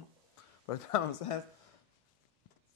But the Rambam says,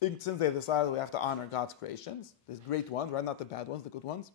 since they've decided we have to honor God's creations, these great ones, right? Not the bad ones, the good ones,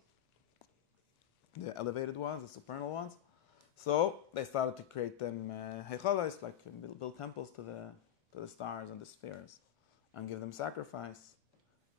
the elevated ones, the supernal ones. So they started to create them halachos, like build temples to the stars and the spheres, and give them sacrifice,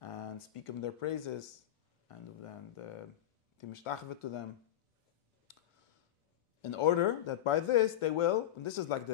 and speak of their praises, and to mishtachvet to them. in order that by this they will, and this is like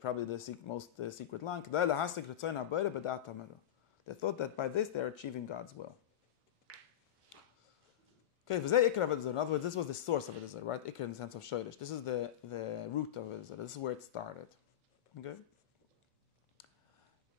probably the most secret line, they thought that by this they are achieving God's will. Okay, in other words, this was the source of Avoda Zara, right? Ikr in the sense of shoyrish. This is the root of Avoda Zara. This is where it started. Okay.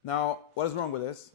Now, what is wrong with this?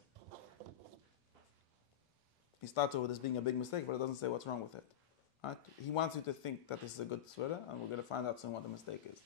He starts with this being a big mistake, but it doesn't say what's wrong with it. Right? He wants you to think that this is a good svira, and we're going to find out soon what the mistake is.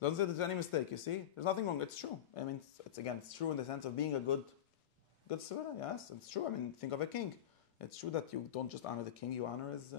Doesn't say there's any mistake, you see? There's nothing wrong, it's true. I mean, it's true in the sense of being a good svira, yes, it's true. I mean, think of a king. It's true that you don't just honor the king, you honor his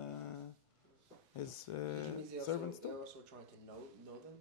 servants too. They're also trying to know them?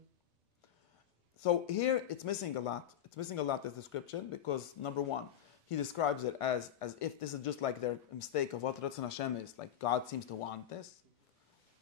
So here, it's missing a lot. It's missing a lot, this description, because number one, he describes it as if this is just like their mistake of what Ratzon Hashem is, like God seems to want this.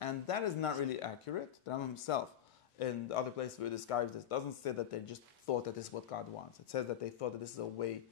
And that is not really accurate. The Rambam himself, in the other place where he describes this, doesn't say that they just thought that this is what God wants. It says that they thought that this is a way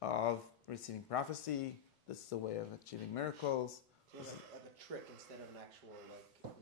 of receiving prophecy, this is a way of achieving miracles. So like a trick instead of an actual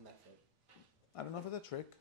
method. I don't know if it's a trick.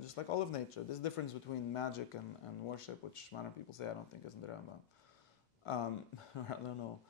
Just like all of nature. There's a difference between magic and worship, which modern people say I don't think is in the Rambam. I don't know.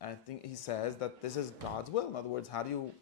I think he says that this is God's will. In other words, how do you...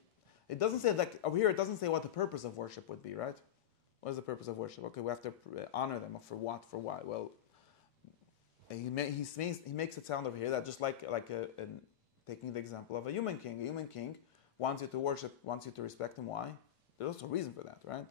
It doesn't say, like, over here, it doesn't say what the purpose of worship would be, right? What is the purpose of worship? Okay, we have to honor them. For what? For why? Well, he makes it sound over here that just like taking the example of a human king wants you to worship, wants you to respect him. Why? There's also a reason for that, right?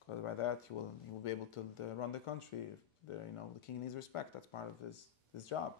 Because by that he will be able to run the country. The king needs respect. That's part of his job.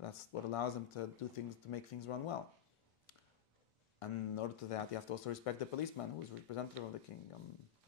That's what allows him to do things, to make things run well. And in order to that, you have to also respect the policeman who is representative of the king,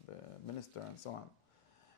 the minister, and so on.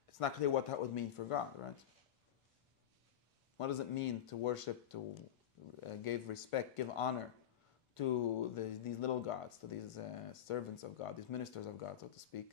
It's not clear what that would mean for God, right? What does it mean to worship, to give respect, give honor to these little gods, to these servants of God, these ministers of God, so to speak,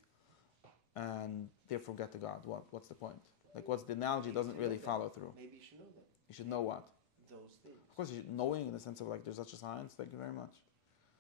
and therefore get to God? What's the point? Like, what's the analogy? Doesn't really follow through. Maybe you should know them. You should know what? Those things. Of course, you should knowing in the sense of like there's such a science. Thank you very much.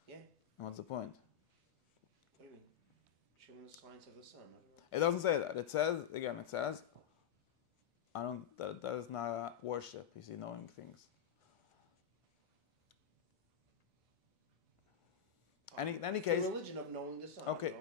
Yeah. And what's the point? What do you mean? Show them the science of the sun. It doesn't say that. It says that is not worship. You see, knowing things. In any case, the religion of knowing the sun. Okay,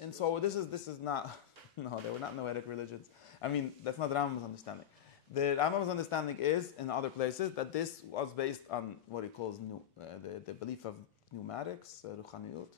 and so this is not. No, they were not Noetic religions. I mean, that's not the Rambam's understanding. The Rambam's understanding is, in other places, that this was based on what he calls the belief of pneumatics, ruchaniyut,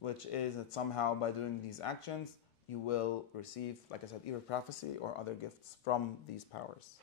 which is that somehow by doing these actions, you will receive, like I said, either prophecy or other gifts from these powers.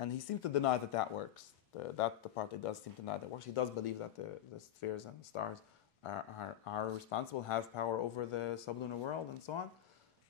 And he seems to deny that works. The part he does seem to deny that works. He does believe that the spheres and the stars are responsible, have power over the sublunar world and so on.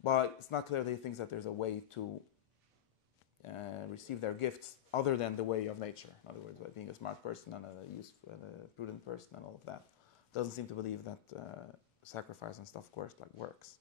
But it's not clear that he thinks that there's a way to receive their gifts other than the way of nature. In other words, by being a smart person and a prudent person and all of that. Doesn't seem to believe that sacrifice and stuff, of course, works.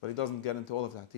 But he doesn't get into all of that.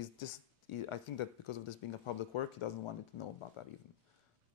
I think that because of this being a public work, he doesn't want you to know about that even.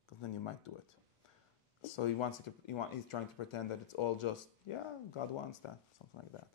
Because then you might do it. So he's trying to pretend that it's all just, God wants that, something like that.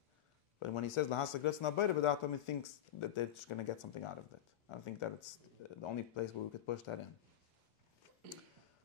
But when he says he thinks that they're just going to get something out of it. I think that it's the only place where we could push that in.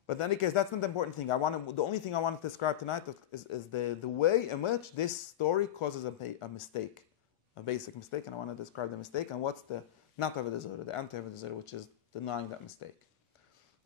But in any case, that's not the important thing. The only thing I want to describe tonight is the way in which this story causes a mistake, a basic mistake, and I want to describe the mistake and what's the not Avoda Zara, the anti-Avoda Zara, which is denying that mistake.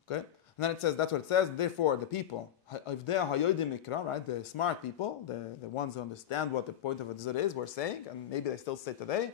Okay? And then it says, that's what it says, therefore the people, right, the smart people, the ones who understand what the point of Avoda Zara is, were saying, and maybe they still say today,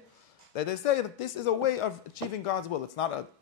that they say that this is a way of achieving God's will. It's they're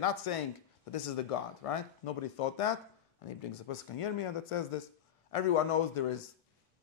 not saying that this is the God, right? Nobody thought that. And he brings a pasuk in Yirmiyah that says this. Everyone knows there is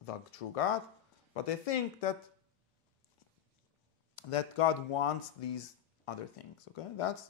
the true God, but they think that God wants these other things. Okay? That's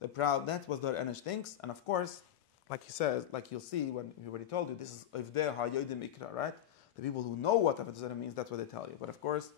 what the Enish thinks. And of course, like he says, like you'll see when he already told you, this is Ivdeh HaYodim Ikra, right? The people who know what Avoda Zara means, that's what they tell you. But of course,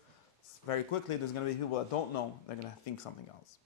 very quickly, there's going to be people that don't know, they're going to think something else.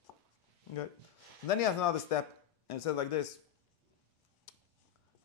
Okay? And then he has another step, and it says like this.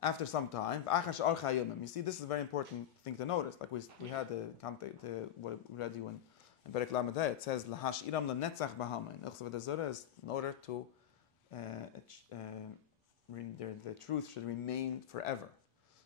after some time, you see, this is a very important thing to notice. Like we had what we read you in Perek Lamed Hey. It says, "Lahashiram lenetzach b'hamein." Hilchos Avoda Zara is in order to the truth should remain forever.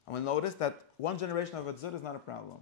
And we'll notice that one generation of Avoda Zara is not a problem.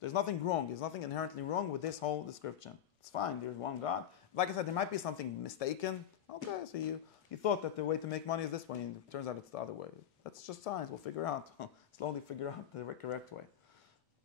There's nothing wrong. There's nothing inherently wrong with this whole description. It's fine. There's one God. Like I said, there might be something mistaken. Okay, so you thought that the way to make money is this way, and it turns out it's the other way. That's just science. We'll figure out. Slowly figure out the correct way.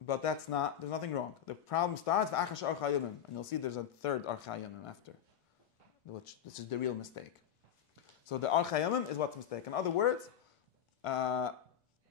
But there's nothing wrong. The problem starts, and you'll see there's a third Archayimim after, which this is the real mistake. So the Archayimim is what's mistake. In other words,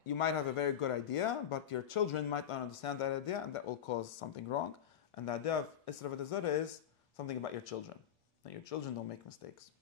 you might have a very good idea, but your children might not understand that idea, and that will cause something wrong. And the idea of Isra Avoda Zara is something about your children. That your children don't make mistakes.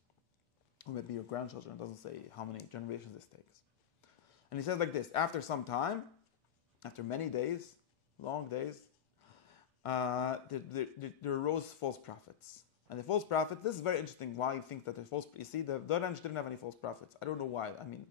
Or maybe your grandchildren. It doesn't say how many generations this takes. And he says like this, after some time, after many days, long days, there arose false prophets. And the false prophet, this is very interesting why you think that there's false. You see, the Doranj didn't have any false prophets. I don't know why. I mean,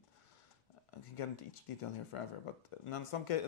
I can get into each detail here forever, but in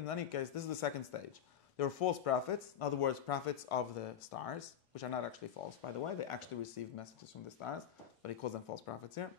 any case, this is the second stage. There were false prophets, in other words, prophets of the stars, which are not actually false, by the way. They actually received messages from the stars, but he calls them false prophets here.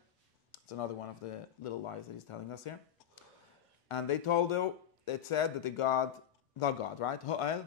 It's another one of the little lies that he's telling us here. And it said that the God, right, Ho'el,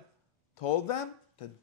told them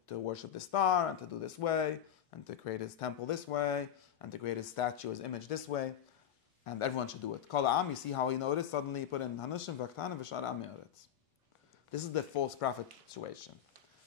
to worship the star and to do this way, and to create his temple this way, and to create his statue, his image this way, and everyone should do it. Kol ha'am, you see how he noticed, suddenly he put in Hanushim v'aktanim v'shar am me'oretz. This is the false prophet situation.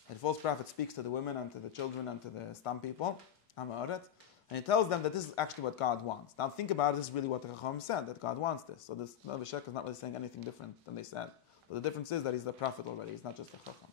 The false prophet speaks to the women and to the children and to the stam people, am me'oretz, and he tells them that this is actually what God wants. Now think about it, this is really what the Chacham said, that God wants this. So this Lowy is not really saying anything different than they said. But the difference is that he's the prophet already, he's not just a Chacham.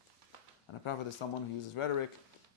And a prophet is someone who uses rhetoric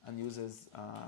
and uses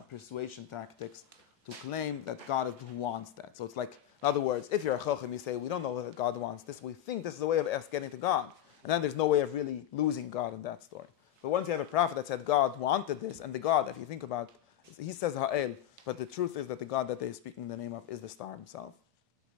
persuasion tactics to claim that God is who wants that. So it's like, in other words, if you're a Chacham, you say, we don't know that God wants this, we think this is a way of us getting to God. And then there's no way of really losing God in that story. But once you have a prophet that said God wanted this, and the God, if you think about it, he says Ha'el, but the truth is that the God that they're speaking the name of is the star himself.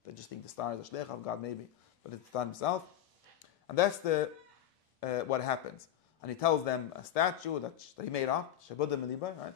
They just think the star is a shleich of God maybe, but it's the star himself. And that's what happens. And he tells them a statue that he made up, Shabuddha Meliba, right?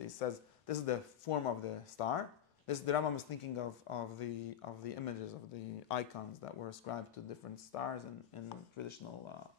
He says, this is the form of the star. The Rambam is thinking of the images, of the icons that were ascribed to different stars in traditional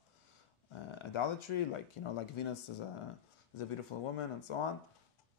idolatry, like Venus is a beautiful woman and so on.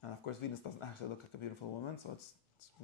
And of course Venus doesn't actually look like a beautiful woman, so it's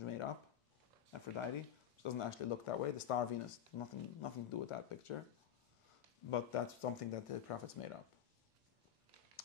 made up. Aphrodite, which doesn't actually look that way. The star Venus, nothing to do with that picture. But that's something that the prophets made up.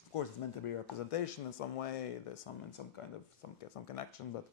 Of course, it's meant to be a representation in some way. There's some connection, but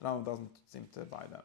the Rambam doesn't seem to buy that.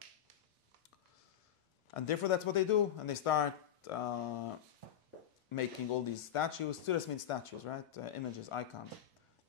And therefore, that's what they do, and they start making all these statues. Tzuras means statues, right? Images, icons,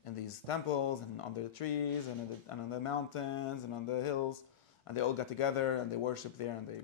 in these temples and under the trees and on the mountains and on the hills, and they all get together and they worship there and they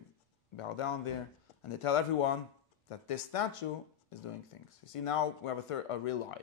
bow down there, and they tell everyone that this statue is doing things. You see, now we have a real lie.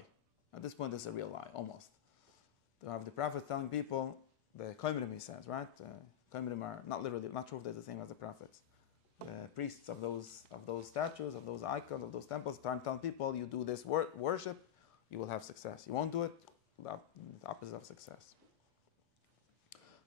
At this point, this is a real lie, almost. We have the prophet telling people, the Koimrim, he says, right? Koimrim are not literally, not sure if they're the same as the prophets. The priests of those statues, of those icons, of those temples, trying to tell people, you do this worship, you will have success. You won't do it, the opposite of success.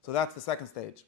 So that's the second stage.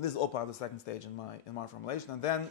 This is all part of the second stage in my formulation, and then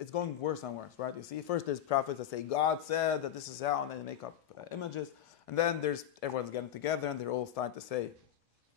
it's going worse and worse, right? You see, first there's prophets that say God said that this is how, and then they make up images, and then everyone's getting together, and they're all starting to say,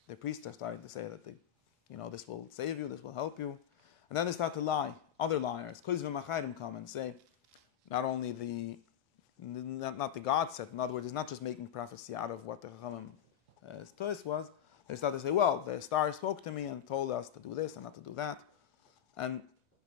the priests are starting to say that this will save you, this will help you, and then they start to lie. Other liars, come and say, not only not the God said. In other words, it's not just making prophecy out of what the Chachamim's choice was. They start to say, well, the star spoke to me and told us to do this and not to do that. And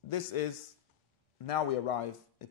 this is, now we arrive, the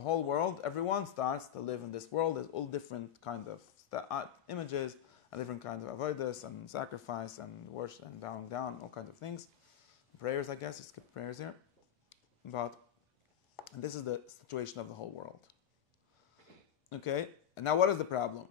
whole world, everyone starts to live in this world. There's all different kind of images, and different kinds of avodas and sacrifice and worship and bowing down, all kinds of things. Prayers, I guess, you skip prayers here. And this is the situation of the whole world. Okay, and now what is the problem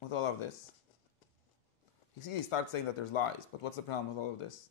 with all of this? You see, he starts saying that there's lies, but what's the problem with all of this?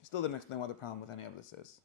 He still didn't explain what the problem with any of this is.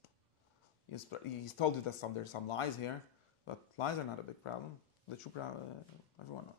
He's told you that there's some lies here, but lies are not a big problem. The true problem, everyone knows.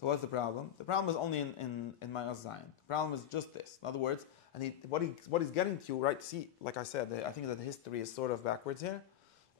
So what's the problem? The problem is only in Ma'as Zion. The problem is just this. In other words, and what he's getting to, right? See, like I said, I think that the history is sort of backwards here,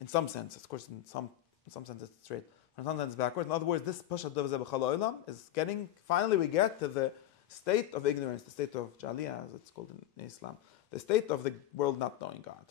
in some sense. Of course, in some sense it's straight. In some sense it's backwards. In other words, this Pashat Dov B'Chol Olam is getting. Finally, we get to the state of ignorance, the state of Jaliyah, as it's called in Islam, the state of the world not knowing God,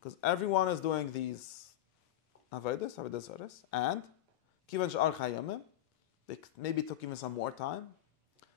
because everyone is doing these Avoda Zara, and Kivan Sh'ar Chayamim. Maybe it took even some more time.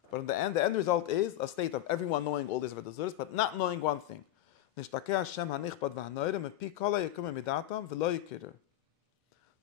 But in the end result is a state of everyone knowing all these Avoda Zara, but not knowing one thing.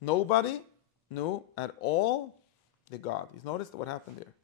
Nobody knew at all the God. He's noticed what happened here.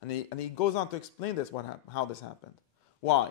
And he goes on to explain this, how this happened. Why?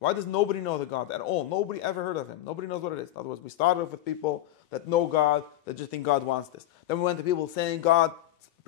Why does nobody know the God at all? Nobody ever heard of him. Nobody knows what it is. In other words, we started off with people that know God, that just think God wants this. Then we went to people saying God,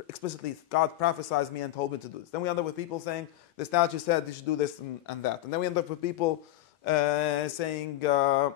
explicitly, God prophesied me and told me to do this. Then we end up with people saying, the statue said you should do this and that. And then we end up with people saying, you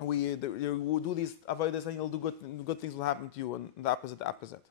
will do these avodas and you'll do good things will happen to you, and the opposite.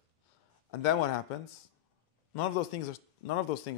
And then what happens? None of those things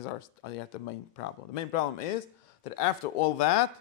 are yet the main problem. The main problem is that after all that,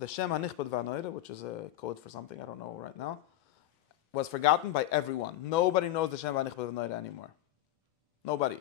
the Shem HaNichbad V'Hanoida, which is a code for something I don't know right now, was forgotten by everyone. Nobody knows the Shem HaNichbad V'Hanoida anymore. Nobody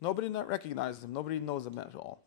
not recognizes him. Nobody knows him at all.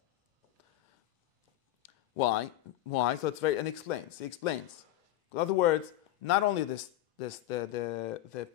Why? So it's very, and he explains. In other words, not only the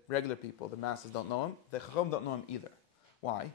regular people, the masses don't know him, the Chacham don't know him either. Why?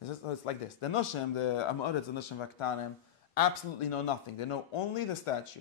It's like this. The Noshim, the Amoritz, the Noshim Vaktanim, absolutely know nothing. They know only the statue.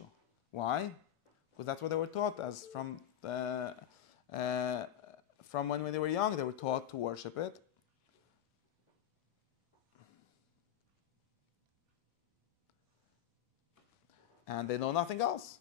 Why? Because that's what they were taught as from when they were young. They were taught to worship it. And they know nothing else.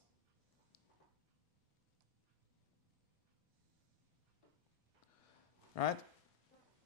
Right?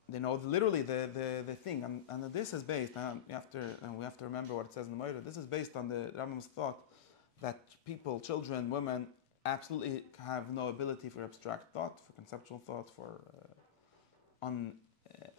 They know literally the thing, and this is based. We have to remember what it says in the Maimonides. This is based on the Rambam's thought that people, children, women, absolutely have no ability for abstract thought, for conceptual thought, for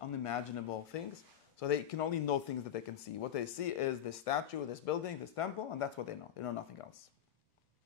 unimaginable things. So they can only know things that they can see. What they see is this statue, this building, this temple, and that's what they know. They know nothing else.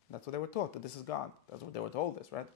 That's what they were taught, that this is God. That's what they were told this, right?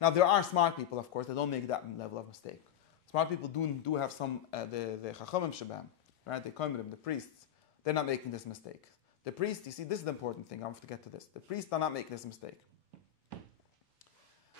Now, there are smart people, of course, that don't make that level of mistake. Smart people do have some, the Chachamim Shabam, right? The priests, they're not making this mistake. The priests, you see, this is the important thing. I want to get to this. The priests are not making this mistake.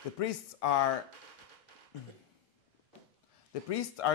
The priests are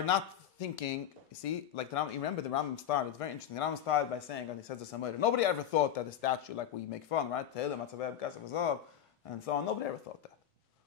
not thinking, you see, like the Rambam, you remember the Rambam started, it's very interesting. The Rambam started by saying, and he says the Samoyed, nobody ever thought that the statue, like we make fun, right? And so on. Nobody ever thought that.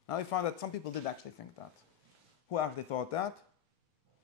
Now we found that some people did actually think that. Who actually thought that?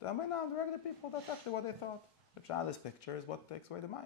The regular people, that's actually what they thought. The child's picture is what takes away the mice.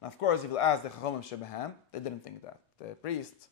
Now, of course, if you ask the Chachamim Shebehem, they didn't think that. The priests.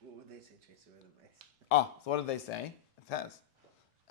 What would they say, chase away the mice? So what did they say? It says,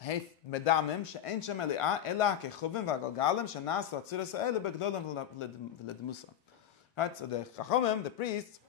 Hey, medamim she'en shem eli'ah ela kechuvim v'agalgalim she'nasu atziras ha'ele begdolim v'ledmusa. Right? So the Chachamim, the priests,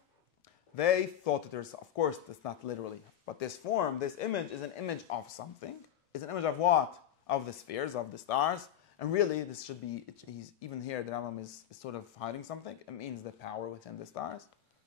they thought that there's, of course, that's not literally, but this form, this image is an image of something. It's an image of what? Of the spheres, of the stars. And really, this should be, he's even here, the Rambam is sort of hiding something. It means the power within the stars,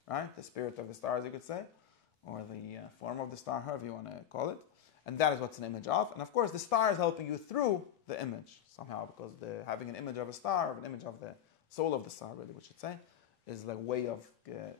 right? The spirit of the stars, you could say, or the form of the star, however you want to call it. And that is what's an image of. And of course, the star is helping you through the image somehow, because having an image of a star, or an image of the soul of the star, really, we should say, is like a way of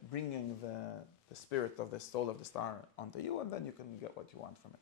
bringing the spirit of the soul of the star onto you, and then you can get what you want from it.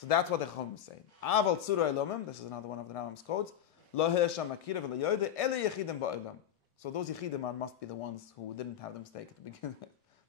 So that's what the Chachamim say. Aval tzura elomim, this is another one of the Rambam's codes. Lo hesham akira v'lo yoyde ele yechidim ba'olam. So those yechidim must be the ones who didn't have the mistake at the beginning.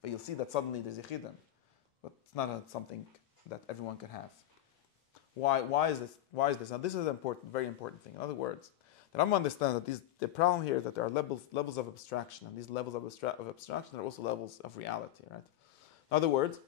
But you'll see that suddenly there's yechidim. But it's not something that everyone can have. Why is this? Now this is an important, very important thing. In other words, the Rambam understands that the problem here is that there are levels of abstraction, and these levels of abstraction are also levels of reality, right? In other words,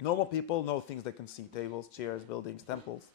normal people know things they can see: tables, chairs, buildings, temples.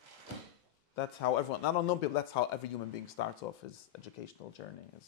That's how everyone, not unknown people, that's how every human being starts off his educational journey, his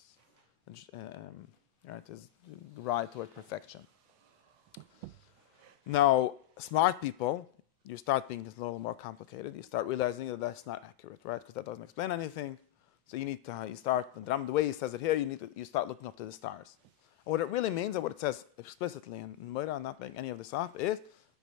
ride toward perfection. Now, smart people, you start being a little more complicated. You start realizing that that's not accurate, right? Because that doesn't explain anything. So you need to, the way he says it here, you start looking up to the stars. And what it really means, and what it says explicitly, and Moira, I'm not making any of this up, is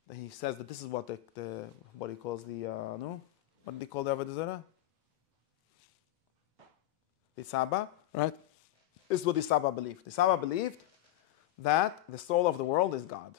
that he says that this is what what he calls what did he call the Avoda Zara? The Saba, right? This is what the Saba believed. The Saba believed that the soul of the world is God.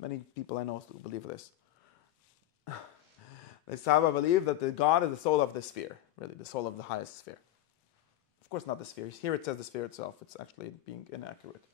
Many people I know still believe this. The Saba believed that the God is the soul of the sphere, really, the soul of the highest sphere. Of course, not the sphere. Here it says the sphere itself. It's actually being inaccurate.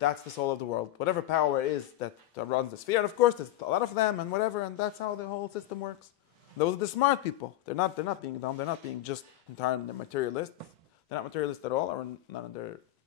That's the soul of the world. Whatever power is that runs the sphere, and of course, there's a lot of them and whatever, and that's how the whole system works. Those are the smart people. They're not being dumb. They're not being just entirely materialists. They're not materialists at all, or not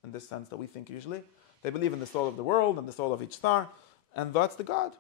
in this sense that we think usually. They believe in the soul of the world and the soul of each star, and that's the God.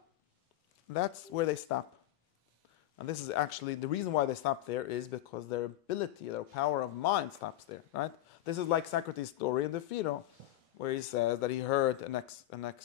That's where they stop. And this is actually, the reason why they stop there is because their ability, their power of mind stops there, right? This is like Socrates' story in the Phaedo, where he says that he heard Alexander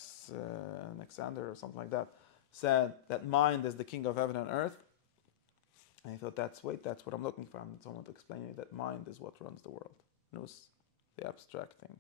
or something like that, said that mind is the king of heaven and earth. And he thought, that's what I'm looking for. I need someone to explain to me that mind is what runs the world. Nous, the abstract thing.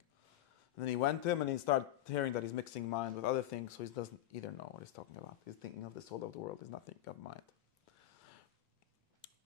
And then he went to him and he started hearing that he's mixing mind with other things, so he doesn't either know what he's talking about. He's thinking of the soul of the world. He's not thinking of mind.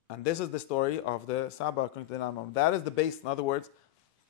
And this is the story of the Saba according to the Rambam. That is the base, in other words,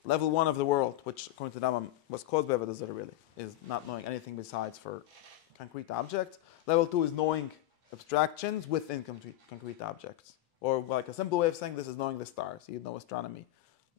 level 1 of the world, which according to the Rambam was caused by Avoda Zara really, is not knowing anything besides for concrete objects. Level 2 is knowing abstractions within concrete objects. Or like a simple way of saying this is knowing the stars. You know astronomy.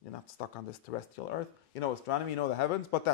You're not stuck on this terrestrial earth. You know astronomy, you know the heavens, but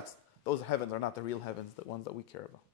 those heavens are not the real heavens, the ones that we care about.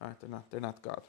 Right? They're not God.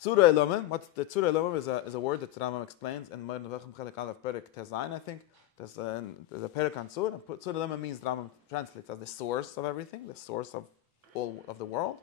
Tzura Elomim, the Tzura Elomim is a word that Rambam explains in Moed Nevachim Chelek Aleph Perek Tezayin, I think. There's a Perek on Tzura. Tzura Elomim means, Rambam translates as the source of everything, the source of all of the world.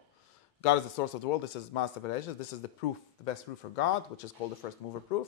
God is the source of the world. This is Master Bereshis. This is the proof, the best proof for God, which is called the first mover proof.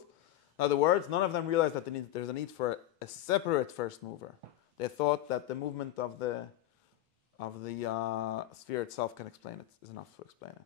In other words, none of them realized that there's a need for a separate first mover. They thought that the movement of the sphere itself can explain it, is enough to explain it.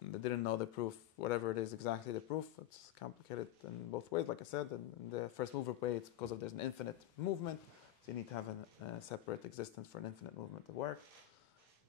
And they didn't know the proof, whatever it is exactly the proof. It's complicated in both ways, like I said. In the first mover way, it's because there's an infinite movement, so you need to have a separate existence for an infinite movement to work.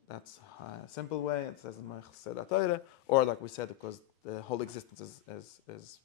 That's a simple way. It says in Ma'aseh Torah, or like we said, because the whole existence is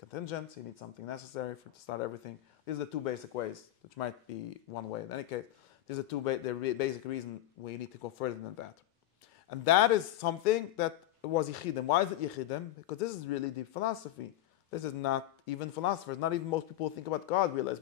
contingent, so you need something necessary to start everything. These are the two basic ways, which might be one way. In any case, these are the basic reason we need to go further than that. And that is something that was Yechidim. Why is it Yechidim? Because this is really deep philosophy. This is not even philosophers, not even most people who think about God realize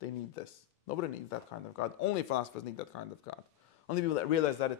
they need this. Nobody needs that kind of God. Only philosophers need that kind of God. Only people that realize that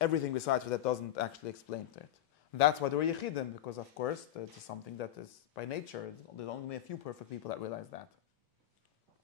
everything besides that doesn't actually explain to it. And that's why they were Yechidim, because of course it's something that is by nature. There's only a few perfect people that realize that.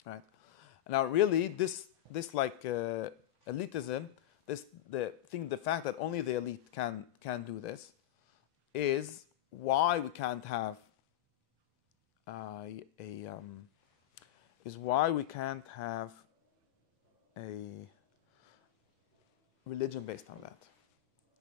Right? And now really this like elitism, the fact that only the elite can do this is why we can't have a religion based on that,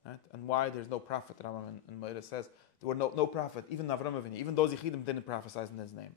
right? And why there's no prophet. Rambam in Maimonides says there were no prophet, even Avram Avinu, even those Yechidim didn't prophesy in his name,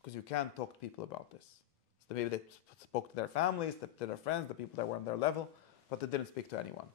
because you can't talk to people about this. So maybe they spoke to their families, to their friends, the people that were on their level, but they didn't speak to anyone,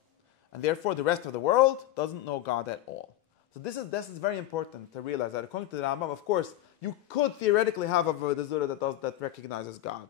and therefore the rest of the world doesn't know God at all. So this is very important to realize that according to the Rambam, of course, you could theoretically have a Avoda Zara that recognizes God.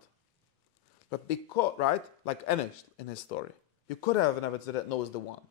But because, right, like Enosh in his story, you could have an Avoda Zara that knows the one.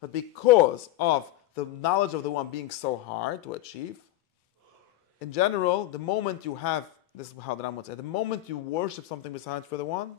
But because of the knowledge of the one being so hard to achieve, in general, the moment you have, this is how the Rambam would say, the moment you worship something besides for the one,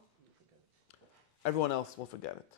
everyone else will forget it.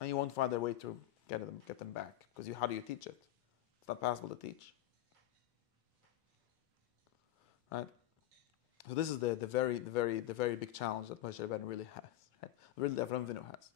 And you won't find a way to get them back. Because how do you teach it? It's not possible to teach. Right? So this is the very big challenge that Moshe Rabbeinu really has, right? Really, Avram Avinu has,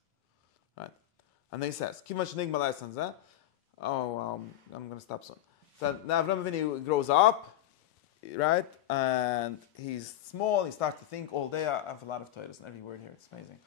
right? And then he says, "Kivan shenig malay sanzeh." I'm going to stop soon. So now Avram Avinu grows up, right? And he's small. He starts to think all day. I have a lot of Torahs in every word here. It's amazing.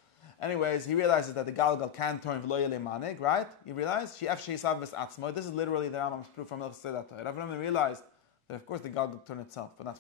Anyways, he realizes that the Galgal can turn v'lo yelei manig, right? You realize? This is literally the Rambam's proof from Hilchos Avoda Zara. Avram Avinu realized that, of course, the Galgal will turn itself, but not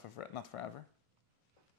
forever.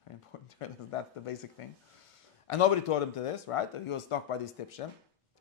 Very important to realize that's the basic thing. And nobody taught him to this, right? He was stuck by these tipshem.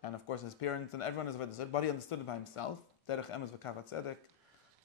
And of course, his parents and everyone is Avoda Zara, but he understood it by himself. Derech emes v'kavat tzedek.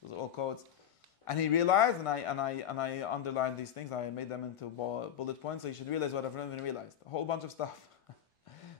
Those are all codes. And he realized, and I underlined these things. I made them into bullet points. So you should realize what Avram Avinu realized. A whole bunch of stuff.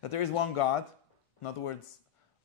That there is one God. In other words,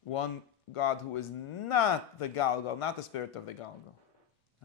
one God who is not the Galgal, not the spirit of the Galgal.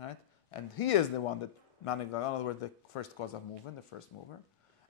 Right? And he is the one that Manig Galgal, in other words, the first cause of movement, the first mover.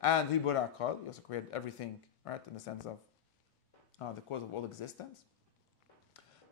And he Burakal, he also created everything, right, in the sense of the cause of all existence.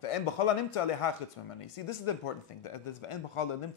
You see, this is the important thing. This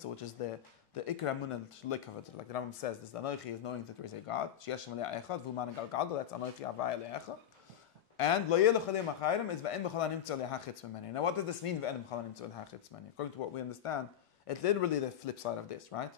which is the Ikra Mun and Shlik of it. Like the Rambam says, this Anoichi is knowing that there is a God. That's Anoichi Avai Le'echa. And Lo Yelech Alei Machayrim is Ve'en B'chol HaNimtza Le'hachitz Memeni. Now what does this mean, Ve'en B'chol HaNimtza Le'hachitz Memeni? According to what we understand, it's literally the flip side of this, right?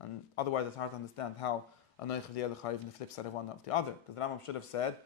And otherwise it's hard to understand how Anoichi Le'elech even the flip side of one of the other. Because the Rambam should have said,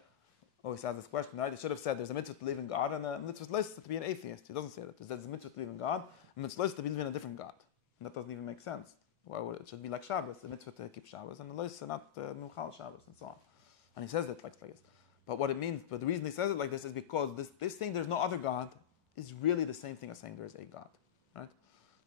always ask this question, right? He should have said there's a mitzvah to believe in God and a mitzvah to be an atheist. He doesn't say that. He says there's a mitzvah to believe in God and a mitzvah to believe in a different God. And that doesn't even make sense. Why would it should be like Shabbos, the mitzvah to keep Shabbos, and the lois not Mukhal Shabbos, and so on. And he says that like this. But what it means, but the reason he says it like this is because this thing, there's no other God, is really the same thing as saying there is a God. Right?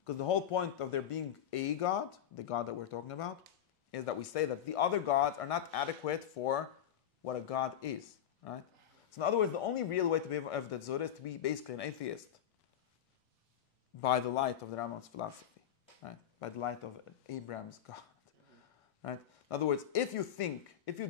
Because the whole point of there being a God, the God that we're talking about, is that we say that the other gods are not adequate for what a God is. Right? So in other words, the only real way to be Avoda Zara is to be basically an atheist by the light of the Rambam's philosophy, right? By the light of Abraham's God, right? In other words, if you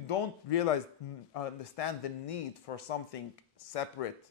don't realize, understand the need for something separate,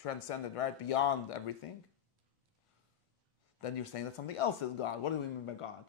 transcendent, right, beyond everything, then you're saying that something else is God. What do we mean by God?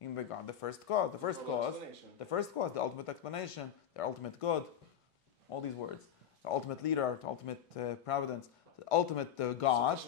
We mean by God the first cause, the ultimate explanation, the ultimate good, all these words. The ultimate leader, the ultimate providence, the ultimate God,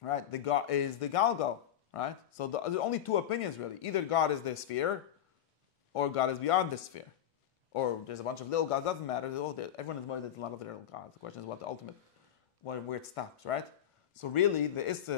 right? The God is the Galgal, right? So there's only two opinions really. Either God is the sphere, or God is beyond the sphere, or there's a bunch of little gods. Doesn't matter. Everyone is more than a lot of little gods. The question is what the ultimate, where it stops, right? So really, there is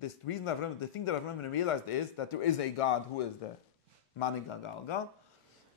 this reason that the thing that Avram realized is that there is a God who is the Manig Galgal.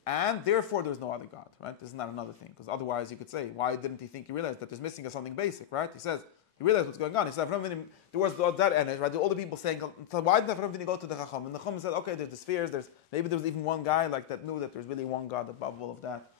And therefore, there's no other God, right? This is not another thing, because otherwise you could say, why didn't he think he realized that there's missing something basic, right? He says, he realized what's going on. He said, there was that energy, right? All the people saying, so why did Avram go to the Chacham? And the Chacham said, okay, there's the spheres, maybe there was even one guy like that knew that there's really one God above all of that,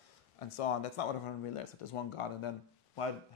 and so on. That's not what Avram realized, that there's one God, and then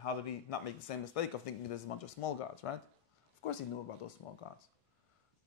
how did he not make the same mistake of thinking there's a bunch of small gods, right? Of course he knew about those small gods.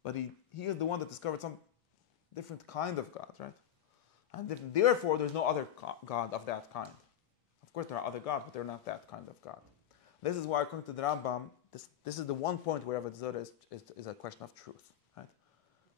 But he is the one that discovered some different kind of God, right? And therefore, there's no other God of that kind. Of course, there are other gods, but they're not that kind of God. This is why, according to the Rambam, this is the one point where Avoda Zara is a question of truth, right?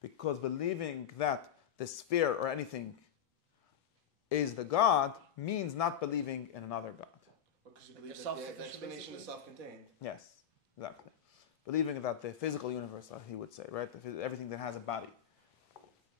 Because believing that the sphere or anything is the God means not believing in another God. Because you believe that the explanation is self-contained. Yes, exactly. Believing that the physical universe, he would say, right? Everything that has a body,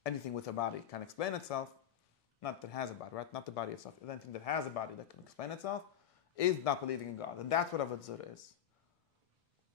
anything with a body can explain itself. Not that has a body, right? Not the body itself. Anything that has a body that can explain itself is not believing in God. And that's what Avoda Zara is.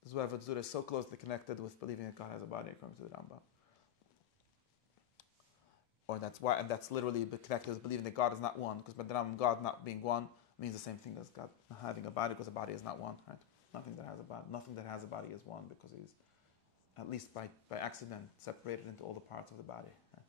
This is why Avoda Zara is so closely connected with believing that God has a body, according to the Rambam. Or that's literally connected with believing that God is not one, because by the Rambam, God not being one means the same thing as God not having a body, because a body is not one, right? Nothing that has a body is one, because he's, at least by accident, separated into all the parts of the body. Right?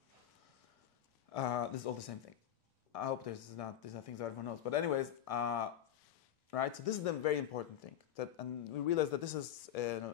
This is all the same thing. I hope these are things that everyone knows. But anyways, right? So this is the very important thing. And we realize that this is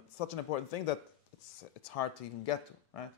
such an important thing that it's hard to even get to, right?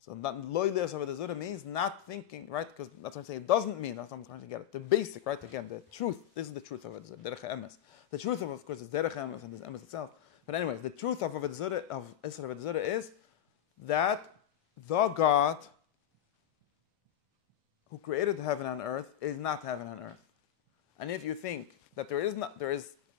So loyalty of Avoda Zara means not thinking, right? Because that's what I'm saying. It doesn't mean, that's what I'm trying to get at. The basic, right? Again, the truth. This is the truth of Avoda Zara. Derech emes. The truth of course, is Derech emes and this emes itself. But anyways, the truth of Avoda Zara is that the God who created heaven and earth is not heaven and earth. And if you think that there is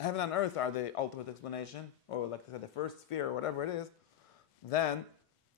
heaven and earth are the ultimate explanation, or like I said, the first sphere or whatever it is, then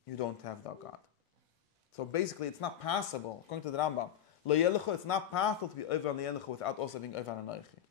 you don't have the God. So basically, it's not possible, according to the Rambam, it's not possible to be over on Liyelicha without also being over on Anoichi.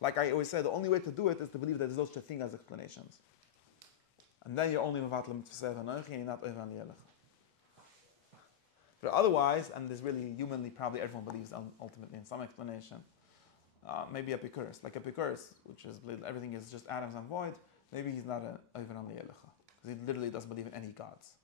Like I always say, the only way to do it is to believe that there's no such a thing as explanations. And then you're only Mevatel Mitzvah Anoichi and you're not over on Liyelicha. But otherwise, and there's really humanly, probably everyone believes ultimately in some explanation, maybe Epicurus, like Epicurus, which is everything is just atoms and void, maybe he's not over on Liyelicha. Because he literally doesn't believe in any gods.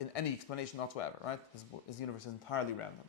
In any explanation whatsoever, right? His universe is entirely random.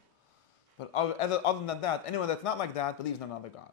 But other than that, anyone that's not like that believes in another God,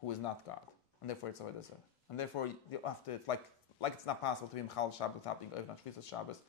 who is not God, and therefore it's Avoda Zara. And therefore you have to. It's like it's not possible to be Mechal Shabbos without being over on Shvisas Shabbos.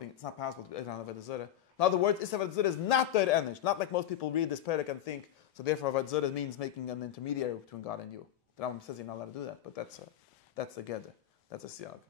It's not possible to be over on Avoda Zara. In other words, Avoda Zara is not Torah Enish. Not like most people read this perek and think. So therefore, Avoda Zara means making an intermediary between God and you. The Rambam says you're not allowed to do that, but that's a geder. That's a siyag.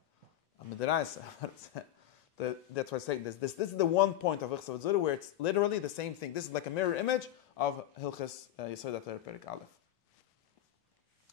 That's why I say this. This is the one point of Hilchos Avoda Zara where it's literally the same thing. This is like a mirror image of Hilchos Avoda Zara Perek Aleph.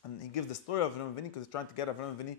And he gives the story of Avram Avinu because he's trying to get Avram Avinu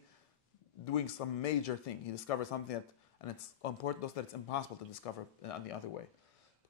doing some major thing. He discovers something and it's important also that it's impossible to discover on the other way,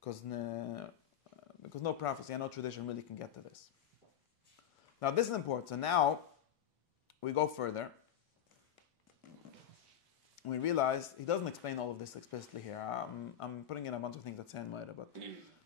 because no prophecy and no tradition really can get to this. Now this is important. So now we go further. We realize he doesn't explain all of this explicitly here. I'm putting in a bunch of things that say in Maida, but I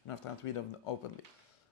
don't have time to read them openly.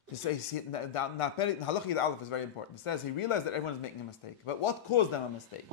He says, Halacha Aleph is very important. He says he realized that everyone is making a mistake. But what caused them a mistake?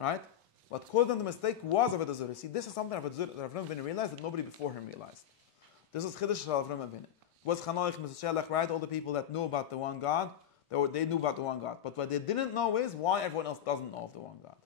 Right? What caused them the mistake was Avoda Zara. See, this is something that Avram Avinu realized that nobody before him realized. This is Chiddush of Avram Avinu. It was Chanoich, Mizushelech, right? All the people that knew about the one God, they knew about the one God. But what they didn't know is why everyone else doesn't know of the one God.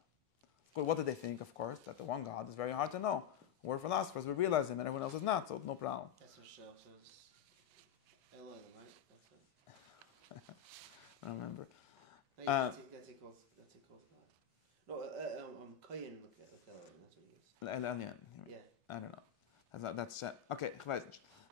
What did they think? Of course, that the one God is very hard to know. We're philosophers, we realize him, and everyone else is not, so no problem. That's what Shel says. Elohim, right? That's it. I don't remember. That's it called God. No, Kayin look at Elohim, that's what he is. Yeah. I don't know. That's okay.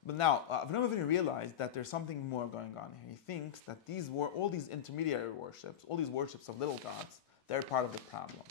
But now, Avram Avinu realized that there's something more going on here. He thinks that all these intermediary worships, all these worships of little gods, they're part of the problem.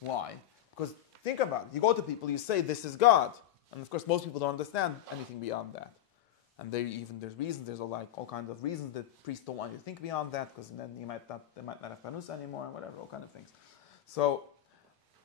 Why? Because think about it. You go to people, you say, this is God. And of course, most people don't understand anything beyond that. And there's reasons, there's all kinds of reasons that priests don't want you to think beyond that, because then they might not have panus anymore, and whatever, all kind of things. So,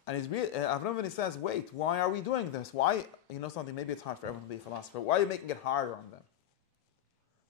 and Avram Avinu says, wait, why are we doing this? Why, something, maybe it's hard for everyone to be a philosopher. Why are you making it harder on them?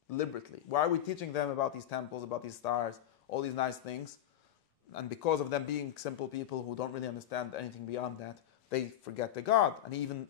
Deliberately. Why are we teaching them about these temples, about these stars, all these nice things? And because of them being simple people who don't really understand anything beyond that, they forget the God. And even,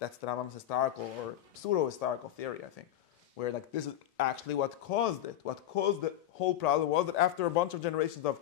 that's the Rambam's historical or pseudo-historical theory, I think, where this is actually what caused it. What caused the whole problem was that after a bunch of generations of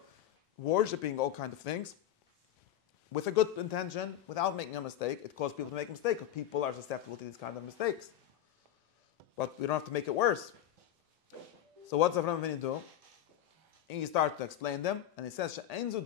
worshipping all kinds of things, with a good intention, without making a mistake, it caused people to make a mistake, because people are susceptible to these kind of mistakes. But we don't have to make it worse. So what's Avram Avinu do? And he starts to explain them, and he says, and I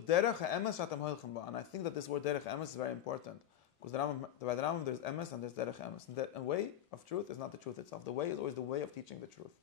think that this word derech emes is very important, because by the Rambam there's emes and there's derech emes. And the way of truth is not the truth itself. The way is always the way of teaching the truth.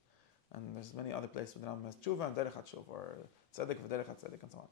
And there's many other places where the Rambam has tshuva and derech hatshuv, or tzedek v'derech hatzedek, and so on.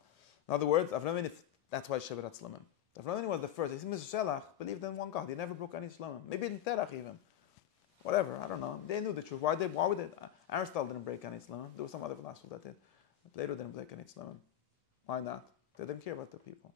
In other words, Avram Avinu, that's why Shevet HaTzlumim. Avram Avinu was the first. He said, Mr. Shelach believed in one God. He never broke any shlamim. Maybe in Terach even. Whatever, I don't know. They knew the truth. Why would they? Aristotle didn't break any shlamim. There were some other philosophers that did. Plato didn't break any shlamim. Why not? They didn't care about the people.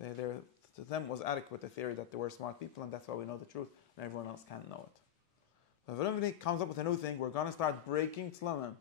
To them was adequate the theory that they were smart people, and that's why we know the truth, and everyone else can't know it. Avram Avinu comes up with a new thing. We're going to start breaking shlamim.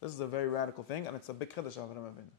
This is a very radical thing, and it's a big chiddush of Avram Avinu.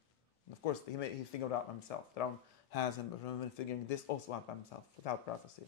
And of course, he figured it out by himself. The Rambam has him, Avram Avinu figuring this also out by himself, without prophecy,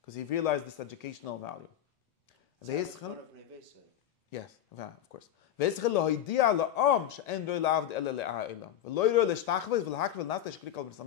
because he realized this educational value. Yes, of course. In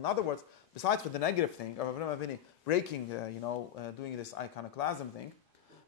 other words, besides for the negative thing of Avram Avinu breaking, doing this iconoclasm thing,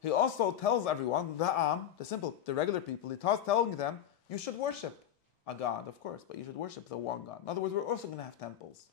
he also tells everyone, the regular people, telling them, you should worship a God, of course, but you should worship the one God. In other words, we're also going to have temples.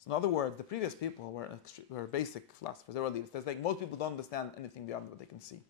So in other words, the previous people were basic philosophers. They were leaders. There's most people don't understand anything beyond what they can see.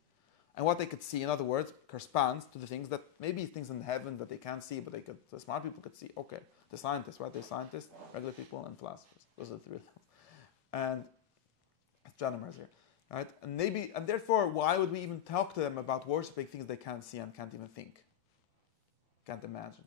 And what they could see, in other words, corresponds to the things that, maybe things in heaven that they can't see, but the smart people could see. Okay, the scientists, right? They're scientists, regular people, and philosophers. Those are the three of them. And astronomers here, right? And therefore, why would we even talk to them about worshiping things they can't see and can't even think, can't imagine?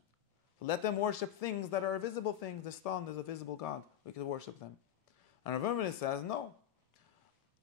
So let them worship things that are visible things. The sun is a visible God. We can worship them. And Rav Maimonides says, no.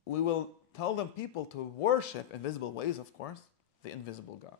We will tell them people to worship in visible ways, of course, the invisible God.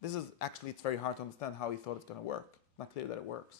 This is actually, it's very hard to understand how he thought it's going to work. Not clear that it works.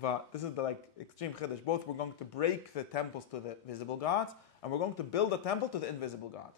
But this is the extreme chiddush. Both we're going to break the temples to the visible gods, and we're going to build a temple to the invisible God.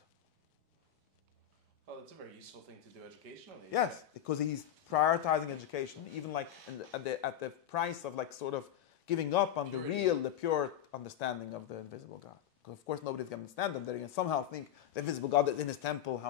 Oh, that's a very useful thing to do educationally. Yes, because he's prioritizing education, even at the price of sort of giving up on the pure understanding of the invisible God. Because of course nobody's going to understand them. They're going to somehow think the invisible God is in his temple.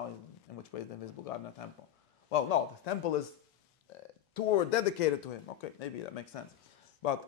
In which way is the invisible God in a temple? Well, no, the temple is dedicated to him. Okay, maybe that makes sense. But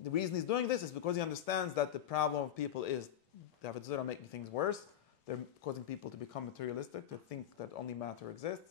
the reason he's doing this is because he understands that the problem of people is the Avoda Zara making things worse. They're causing people to become materialistic, to think that only matter exists,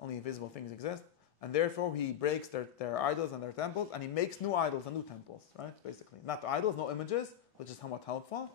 only invisible things exist. And therefore he breaks their idols and their temples, and he makes new idols and new temples, right? Basically. Not idols, no images, which is somewhat helpful.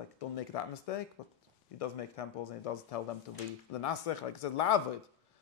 It's don't make that mistake, but he does make temples, and he does tell them to be lenasich, like he says, la'avid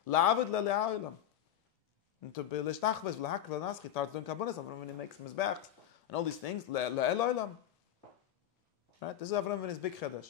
le'le'olam. And to be l'shtachves, l'hak l'nasch, he starts doing kabbalas, when he makes mizbechs, and all these things, le'elolam. Right? This is Avram in his big chiddush.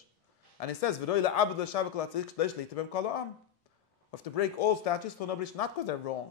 And he says, v'roi la'abud l'shavak l'atzik shleish l'itibem kol ha'am. We have to break all statues to nobody, not because they're wrong,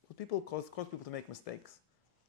because people cause people to make mistakes,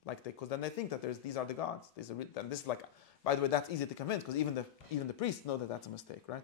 because then they think that these are the gods. And this is by the way, that's easy to convince because even the priests know that that's a mistake, right?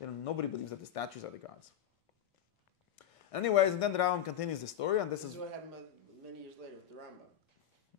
Nobody believes that the statues are the gods. Anyways, and then the Rambam continues the story, and this is what happened many years later with the Rambam.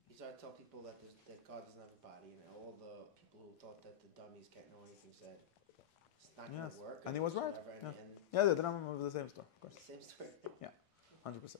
He started to tell people that God doesn't have a body, and all the people who thought that the dummies can't know anything said it's not going to work. And he was right. The Rambam was the same story, of course. Same story. Yeah, 100%.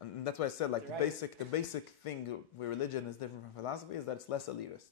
And that's why I said, the basic thing with religion is different from philosophy is that it's less elitist.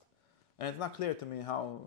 And it's not clear to me how,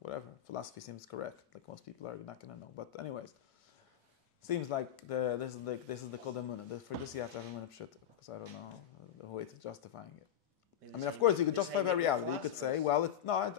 whatever, philosophy seems correct. Most people are not going to know. But anyways, seems like this is the kol demuna. For this you have to have a minute pshuta, because I don't know the way to justifying it. I mean, of course, you could justify by reality. You could say, well,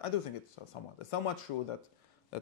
I do think it's somewhat. It's somewhat true that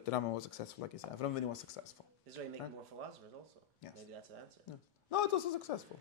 the Rambam was successful, like you said. Avram Avinu was successful. This is why you make more philosophers also. Yes. Maybe that's the answer. Yes. No, it's also successful.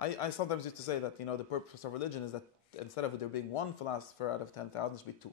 I sometimes used to say that, the purpose of religion is that instead of there being one philosopher out of 10,000, there should be two.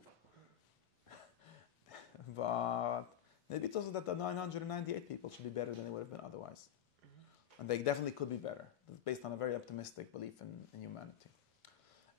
But maybe it's also that the 998 people should be better than they would have been otherwise. Mm-hmm. And they definitely could be better. It's based on a very optimistic belief in humanity.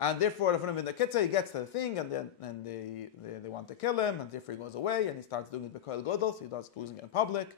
And therefore, the Kitzah, he gets to the thing, and then they want to kill him, and therefore he goes away, and he starts doing it b'koel gadol, so he starts doing it in public,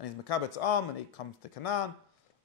and he's mekabetz and he comes to Canaan,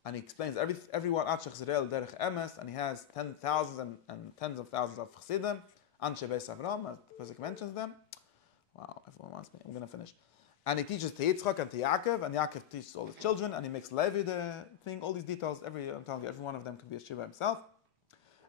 and he explains everyone Atshech Zerel derech emes, and he has 10,000 and tens of thousands of chassidim, Anshe Beis Avram, as the Pasuk mentions them. Wow, everyone wants me. I'm going to finish. And he teaches to Yitzchok and to Yaakov, and Yaakov teaches all his children, and he makes Lowy the thing. All these details, I'm telling you, every one of them could be a shiva himself.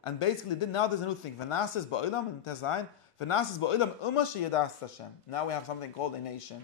And basically, now there's a new thing. V'nasis ba'olam in Tezayin. V'nasis ba'olam umma she'yadas Hashem. Now we have something called a nation.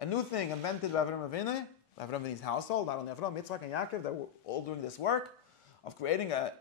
A new thing invented by Avram Avinu, by Avram Avinu's household, not only Avram, Yitzchak and Yaakov, that were all doing this work of creating a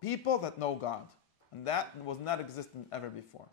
people that know God. And that was not existent ever before.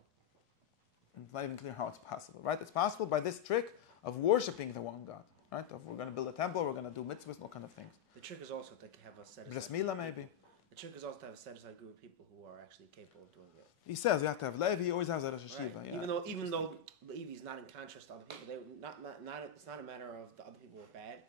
It's not even clear how it's possible, right? It's possible by this trick of worshipping the one God, right? We're going to build a temple, we're going to do mitzvahs, all kind of things. The trick is also to have a set aside. Bris maybe. The trick is also to have a set aside group of people who are actually capable of doing it. He says you have to have Lowy. He always has a Rosh Hashiva. Right. Yeah. Even though Levi is not in contrast to other people, it's not a matter of the other people were bad.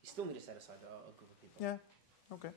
You still need to set aside a group of people. Yeah. Okay.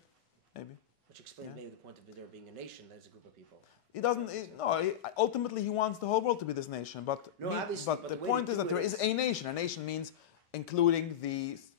Maybe. Which explains maybe the point of there being a nation that is a group of people. He doesn't. Ultimately, he wants the whole world to be this nation. But the point is that there is a nation. A nation means including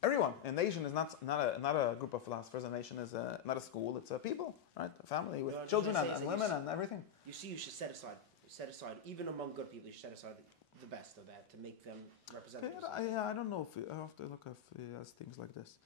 everyone. A nation is not a group of philosophers. A nation is not a school. It's a people, right? A family with children and women and everything. You should set aside even among good people. You should set aside the best of that to make them representatives. I don't know if I have to look if he has things like this.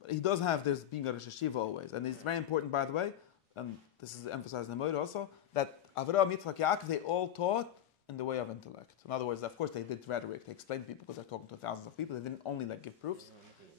But he does have this being a Rosh Hashiva always, and it's very important, by the way. And this is emphasized in the Maimonides also that Avraham, Yitzchak, Yaakov, they all taught in the way of intellect. In other words, of course, they did rhetoric. They explained to people because they're talking to thousands of people. They didn't only give proofs,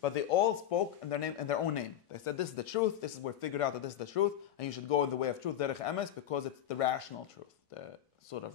but they all spoke in their own name. They said, this is the truth, this is where we figured out that this is the truth, and you should go in the way of truth, derech emes, because it's the rational truth, the sort of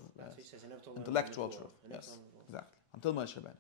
intellectual truth. Yes, exactly. Until Moshe Rabbeinu.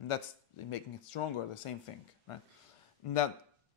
And that's making it stronger, the same thing, right?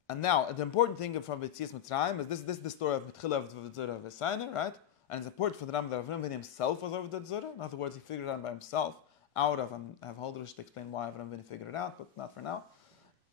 And now, the important thing from Yetzias Mitzrayim is this is the story of Mitchila Avoda Zara V'Sainer, right? And it's important for the Ram that Avram Avinu himself was Avoda Zara. In other words, he figured it out by himself, out of, and I have Holderish to explain why Avram Avinu figured it out, but not for now.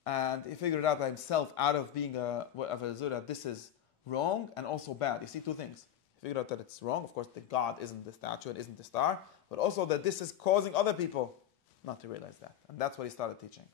And he figured it out by himself, out of being Avoda Zara, this is wrong and also bad. You see two things. He figured out that it's wrong, of course, that God isn't the statue, it isn't the star, but also that this is causing other people not to realize that. And that's what he started teaching.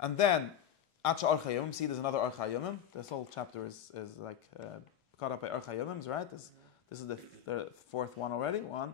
And then, Acha Orcha Yomim, see there's another Orcha Yomim. This whole chapter is like caught up by Orcha Yomims, right? This is the fourth one already. 1,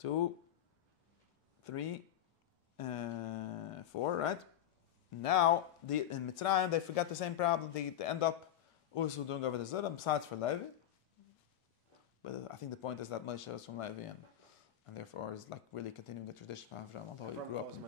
2, 3, 4, right? Now, in Mitzrayim, they forget the same problem. They end up also doing over the Zara, besides for Lowy. But I think the point is that Moshe was from Lowy and therefore is like really continuing the tradition of Avram, although he grew up in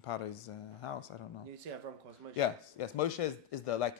Parai's house. I don't know. You see Avram calls Moshe. Yes. Moshe is the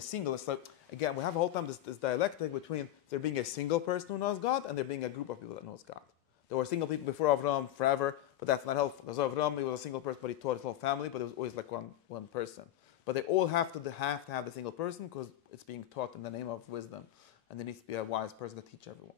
single. So again, we have a whole time this dialectic between there being a single person who knows God and there being a group of people that knows God. There were single people before Avram forever, but that's not helpful. There's Avram, he was a single person, but he taught his whole family, but it was always like one person. But they all have to have the single person because it's being taught in the name of wisdom, and there needs to be a wise person to teach everyone.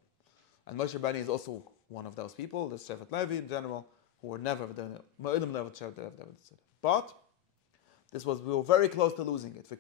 And Moshe Rabbeinu is also one of those people, the Shevet Levi in general, who were never done it. But we were very close to losing it. We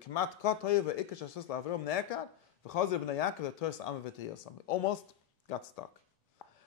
almost got stuck.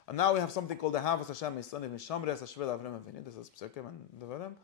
And now we have something called the Havas Hashem Misaniv Mishamres Hashvil Avram Avinu. This is Psukim and Devarim.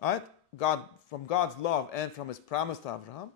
Right? God, from God's love and from His promise to Avraham,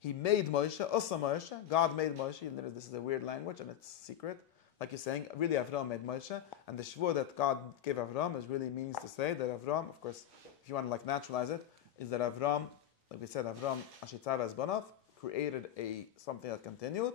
He made Moshe, Osa Moshe. God made Moshe. This is a weird language and it's secret. Like you're saying, really Avraham made Moshe. And the Shvur that God gave Avraham is really means to say that Avraham, of course, if you want to like naturalize it, is that Avraham, like we said, Avraham Ashitzav Azbanav, created something that continued.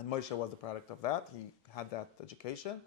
And Moshe was the product of that. He had that education,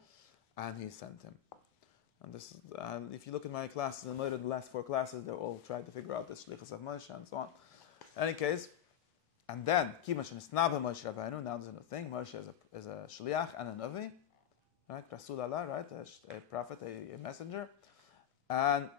and he sent him. And if you look at my classes, and later the last 4 classes, they all tried to figure out the Shlichus of Moshe and so on. In any case, and then Kimash and Snaba Moshe Rabbeinu. Now there's a new thing. Moshe is a shliach and a navi, right? Rasul Allah, right? A prophet, a messenger, and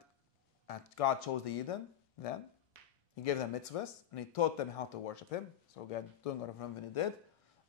God chose the Yidden. Then He gave them mitzvahs, and He taught them how to worship Him. So again, doing what Avram Avinu did.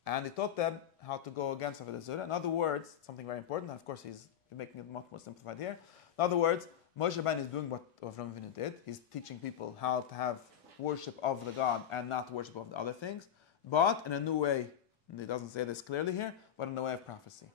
And He taught them how to go against Avoda Zara. In other words, something very important, and of course He's making it much more simplified here. In other words, Moshe Rabbeinu is doing what Avram Avinu did. He's teaching people how to have worship of the God and not worship of the other things, but in a new way. And He doesn't say this clearly here, but in the way of prophecy.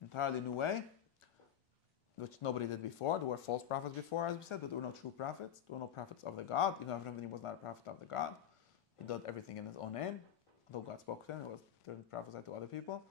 Entirely new way, which nobody did before. There were false prophets before, as we said, but there were no true prophets. There were no prophets of the God. Even Avram Avinu was not a prophet of the God. He did everything in his own name. Though God spoke to him, he prophesied to other people.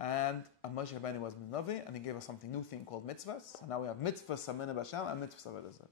And Moshe Rabbeinu was Navi, and he gave us something new thing called mitzvahs. And now we have mitzvahs Samina B'Hashem and mitzvahs Avoda Zara,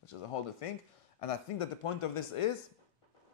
which is a whole new thing. And I think that the point of this is,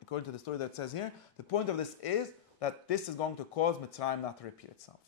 according to the story that it says here, the point of this is that this is going to cause Mitzrayim not to repeat itself.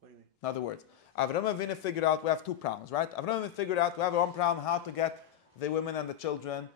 What do you mean? In other words, Avram Avinu figured out we have 2 problems, right? Avram Avinu figured out we have one problem, how to get the women and the children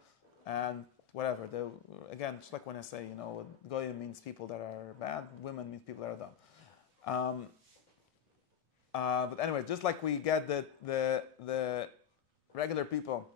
and whatever. Again, just like when I say, Goyim means people that are bad, women means people that are dumb. But anyway, just like we get the regular people,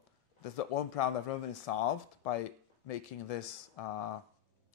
there's the one problem that Avram Avinu solved by making this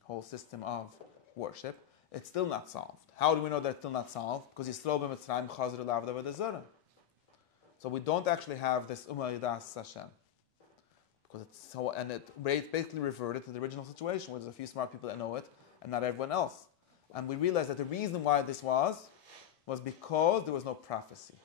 whole system of worship. It's still not solved. How do we know that it's still not solved? Because Yisrael b'Mitzrayim chazru l'Avoda Avoda Zara. So we don't actually have this Yidas Hashem. Because it basically reverted to the original situation where there's a few smart people that know it and not everyone else. And we realized that the reason why this was because there was no prophecy.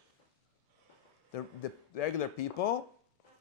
The regular people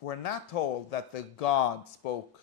were not told that the God spoke,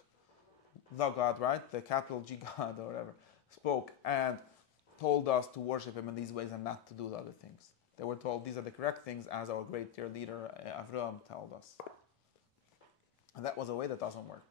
the God, right? The capital G God or whatever, spoke and told us to worship Him in these ways and not to do the other things. They were told these are the correct things as our great dear leader Avram told us. And that was a way that doesn't work.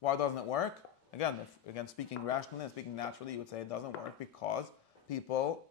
Why doesn't it work? Again, speaking rationally and speaking naturally, you would say it doesn't work because people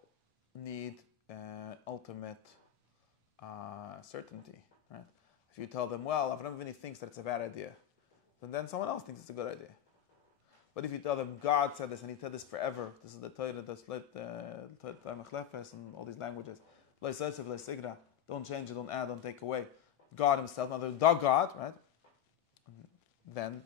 need ultimate certainty. Right? If you tell them, well, Avram Avinu thinks that it's a bad idea, then someone else thinks it's a good idea. But if you tell them, God said this and He said this forever, this is the Torah, and all these languages, don't change it, don't add, don't take away. God Himself, the God, right? Then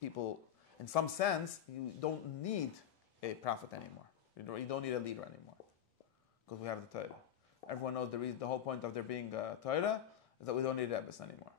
people, in some sense, you don't need a prophet anymore. You don't need a leader anymore. Because we have the Torah. Everyone knows the whole point of there being a Torah is that we don't need Ebbes anymore.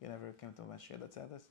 You never came to a Mashiach that said this?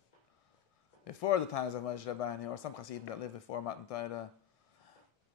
Before the times of Moshe Rabbeinu, or some Hasidim that lived before Matan Torah,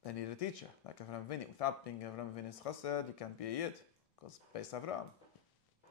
they needed a teacher, like Avram Avinu. Without being Avram Avinu's chassid, you can't be a Yid, because Beis Avram,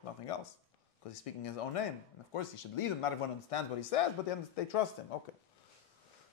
nothing else. Because he's speaking his own name. And of course, he should lead him. Not everyone understands what he says, but they trust him. Okay.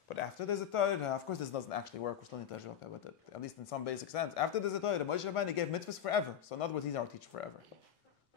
But after there's a Torah, of course this doesn't actually work, we're still need Torah, but at least in some basic sense. After there's a Torah, Moshe Rabbeinu gave mitzvahs forever. So in other words, he's our teacher forever.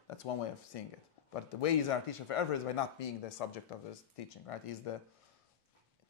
That's one way of seeing it. But the way he's our teacher forever is by not being the subject of his teaching, right? He's the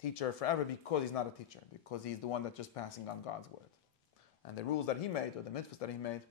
teacher forever because he's not a teacher, because he's the one that's just passing on God's word. And the rules that he made, or the mitzvahs that he made,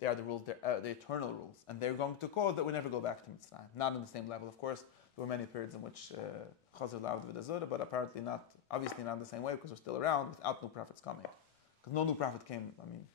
they are the rules, they're the eternal rules. And they're going to cause that we never go back to Mitzrayim. Not on the same level, of course. There were many periods in which Chazir Lowy Avoda Zara, but apparently not, obviously not in the same way, because we're still around without new prophets coming. Because no new prophet came, in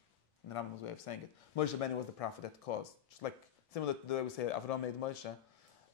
the Rambam's way of saying it. Moshe Rabbeinu was the prophet that caused. Just like, similar to the way we say Avram made Moshe,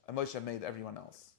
and Moshe made everyone else.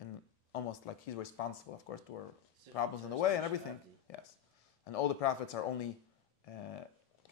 And almost like he's responsible, of course, to our problems in the way and everything. Yes. And all the prophets are only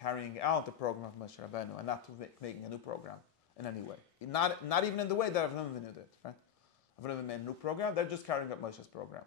carrying out the program of Moshe Rabbeinu and not making a new program in any way. Not even in the way that Avram Avinu did. Right? Avram Avinu made a new program, they're just carrying out Moshe's program.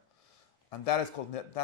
And that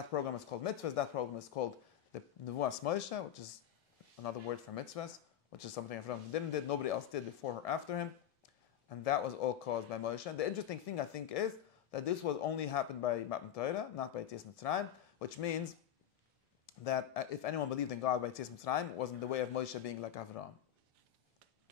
program is called mitzvahs, that program is called the Nevuas Moshe, which is another word for mitzvahs, which is something Avram did, nobody else did before or after him. And that was all caused by Moshe. And the interesting thing, I think, is that this was only happened by Matan Torah, not by Yetzias Mitzrayim, which means that if anyone believed in God by Yetzias Mitzrayim, it was in the way of Moshe being like Avram.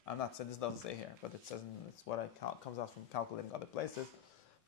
I'm not saying this doesn't say here, but it says it's what comes out from calculating other places,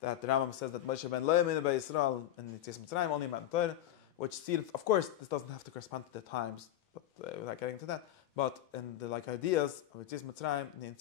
that the Rambam says that Moshe ben Lowy by Yisrael in Yetzias Mitzrayim, only Matan Torah, which of course this doesn't have to correspond to the times, but without getting into that. But in the ideas of Yetzias Mitzrayim, in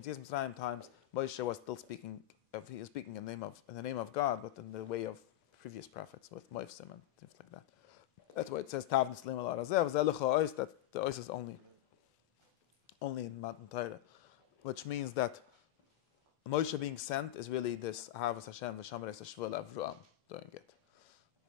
Yetzias Mitzrayim times, Moshe was still speaking. He is speaking in the name of God, but in the way of previous prophets with Moifsim and things like that. That's why it says Tav Nislim Al Arazev Zelecha Ois, that the Ois is only in Matan Torah, which means that Moshe being sent is really this Ahavas Hashem v'Shamres Hashvul Avram doing it.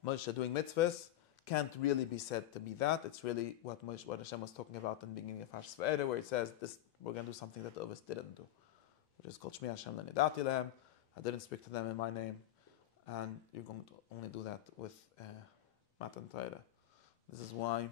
Moshe doing mitzvahs can't really be said to be that. It's really what Hashem was talking about in the beginning of Hashas V'Ere, where it says this: we're going to do something that the others didn't do, which is called Shmi Hashem Lenidati Lehem. I didn't speak to them in my name, and you're going to only do that with Matan Torah. This is why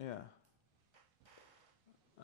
I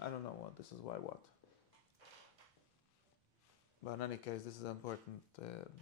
don't know what this is why what. But in any case, this is an important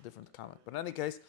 different comment. But in any case,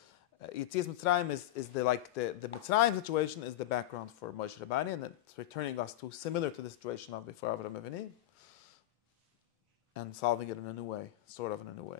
Yetzias Mitzrayim is the Mitzrayim situation is the background for Moshe Rabbeinu, and it's returning us to similar to the situation of before Avram Avinu, and solving it in a new way, sort of in a new way,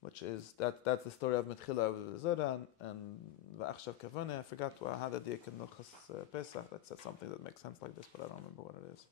which is that's the story of Metchila Avoda Zara and V'achshav Kavane. I forgot how the Dik in Hilchos Pesach that said something that makes sense like this, but I don't remember what it is.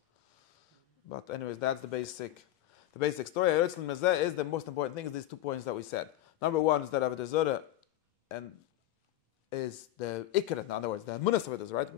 But anyways, that's the basic story. Is the most important thing is these 2 points that we said. Number one is that Avoda Zara and is the Ikra, in other words, the Emunas Avoda Zara, right?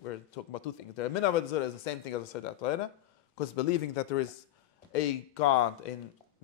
We're talking about 2 things. The Emunas Avoda Zara is the same thing as I said at Torah, because believing that there is a God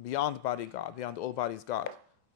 beyond body God, beyond all bodies God,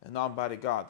a non-body God,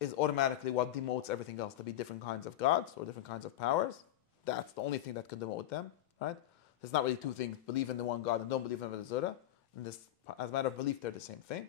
is automatically what demotes everything else to be different kinds of gods or different kinds of powers. That's the only thing that could demote them, right? There's not really 2 things: believe in the one God and don't believe in Avoda Zara. As a matter of belief, they're the same thing.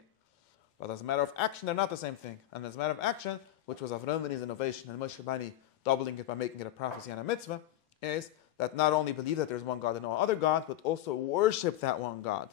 But as a matter of action, they're not the same thing. And as a matter of action, which was Avram Avinu's innovation, and Moshe Rabbeinu doubling it by making it a prophecy and a mitzvah, is that not only believe that there's one God and no other God, but also worship that one God.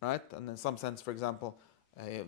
Right? And in some sense, for example,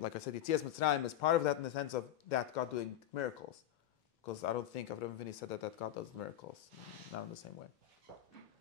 like I said, Yetzias Mitzrayim is part of that in the sense of that God doing miracles. Because I don't think Avram Avinu said that God does miracles. Not in the same way.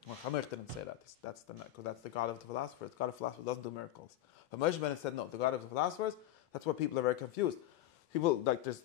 Well, Chamech didn't say that. That's the God of the philosophers. The God of philosophers doesn't do miracles. But Moshe Rabbeinu said, no, the God of the philosophers, that's why people are very confused. People, like there's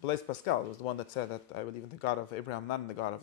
Blaise Pascal was the one that said that I believe in the God of Abraham, not in the God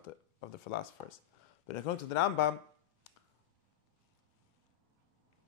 of the philosophers. But according to the Rambam,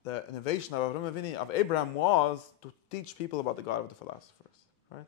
the innovation of Avram Avinu, of Abraham, was to teach people about the God of the philosophers. Right?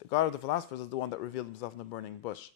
The God of the philosophers is the one that revealed himself in the burning bush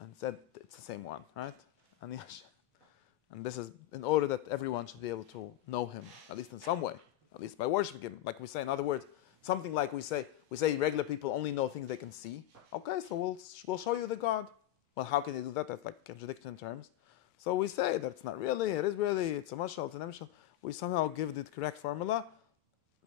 and said it's the same one, right? And this is in order that everyone should be able to know him, at least in some way, at least by worshiping him. Like we say, in other words, something like we say regular people only know things they can see. Okay, so we'll show you the God. Well, how can you do that? That's like contradiction in terms. So we say that it's not really, it is really, it's a mashal, it's an emshal. We somehow give the correct formula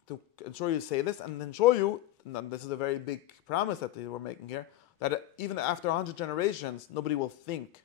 to ensure you say this, and then show you, and this is a very big promise that they were making here, that even after 100 generations, nobody will think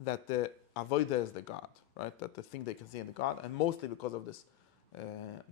that the avoda is the God, right? That the thing they can see in the God, and mostly because of this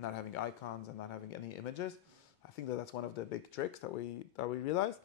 not having icons and not having any images. I think that's one of the big tricks that we realize,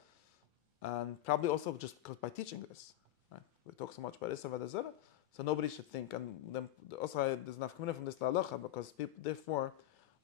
and probably also just because by teaching this, right? We talk so much about Hilchos Avoda Zara, so nobody should think. And then also there's enough coming from this halacha because people, therefore,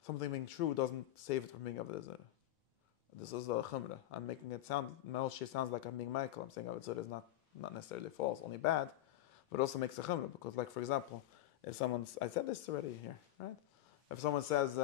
something being true doesn't save it from being Avoda Zara. This is the chumrah. I'm making it sound. She sounds like I'm being Michael. I'm saying Avoda Zara is not necessarily false, only bad, but also makes a chumrah because, like for example, if someone's, I said this already here, right? If someone says,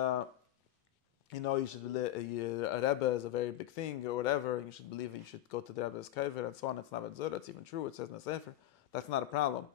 you should believe a Rebbe is a very big thing or whatever, you should believe it, you should go to the Rebbe's kaver and so on. It's not Avoda Zara. It's even true. It says in the Sefer. That's not a problem.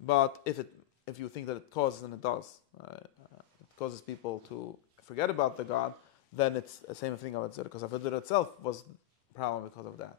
But if you think that it causes, and it does, it causes people to forget about the God, then it's the same thing Avoda Zara, because Avoda Zara itself was a problem because of that.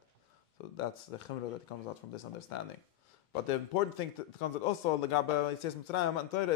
So that's the chumrah that comes out from this understanding. But the important thing that comes out also, is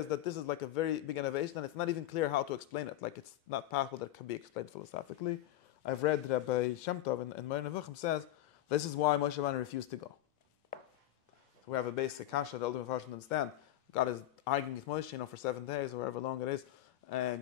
that this is like a very big innovation, and it's not even clear how to explain it. Like it's not possible that it can be explained philosophically. I've read Rabbi Shem Tov in Maimonides says this is why Moshe Rabbeinu refused to go. So we have a basic kasha that ultimately Mepharshim understand. God is arguing with Moshe, for 7 days or however long it is.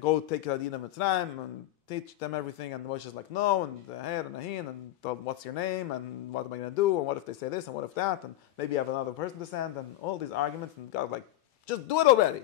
Go take Yadina Mitzrayim and teach them everything. And Moshe is like, no, and Her and Ahin, and told them, what's your name, and what am I going to do, and what if they say this, and what if that, and maybe you have another person to send, and all these arguments. And God's like, just do it already.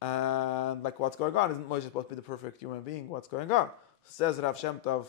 And like, what's going on? Isn't Moshe supposed to be the perfect human being? What's going on? Says Rav Shem Tov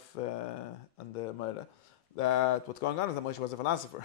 and the Meira that what's going on is that Moshe was a philosopher.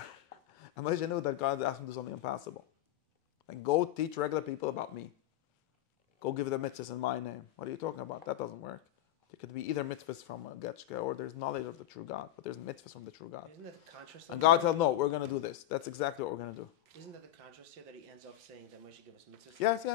And Moshe knew that God asked him to do something impossible. Like, go teach regular people about me. Go give them mitzvahs in my name. What are you talking about? That doesn't work. It could be either mitzvahs from a getchka or there's knowledge of the true God, but there's mitzvahs from the true God. Isn't that the contrast? And God tells, no, we're going to do this. That's exactly what we're going to do. Isn't that the contrast here that he ends up saying that Moshe gave us mitzvahs? Yes. The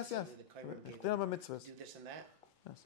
mitzvahs. do this and that? Yes.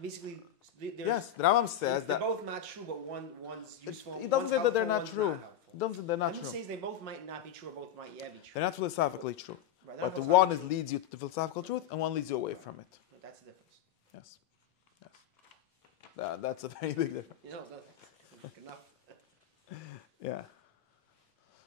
Basically, yes, the Rambam says they're that... both not true, but one's useful. He doesn't say that they're not true. He doesn't say they're not true. He says they both might not be true or both might be true. They're not philosophically true. Right, but the one leads you to the philosophical truth and one leads you away from it. That's the difference. Yes. That's a very big difference. That's enough. Yeah.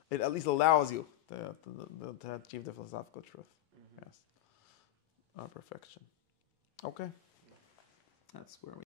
It at least allows you to achieve the philosophical truth. Mm-hmm. Yes. Our perfection. Okay. That's where we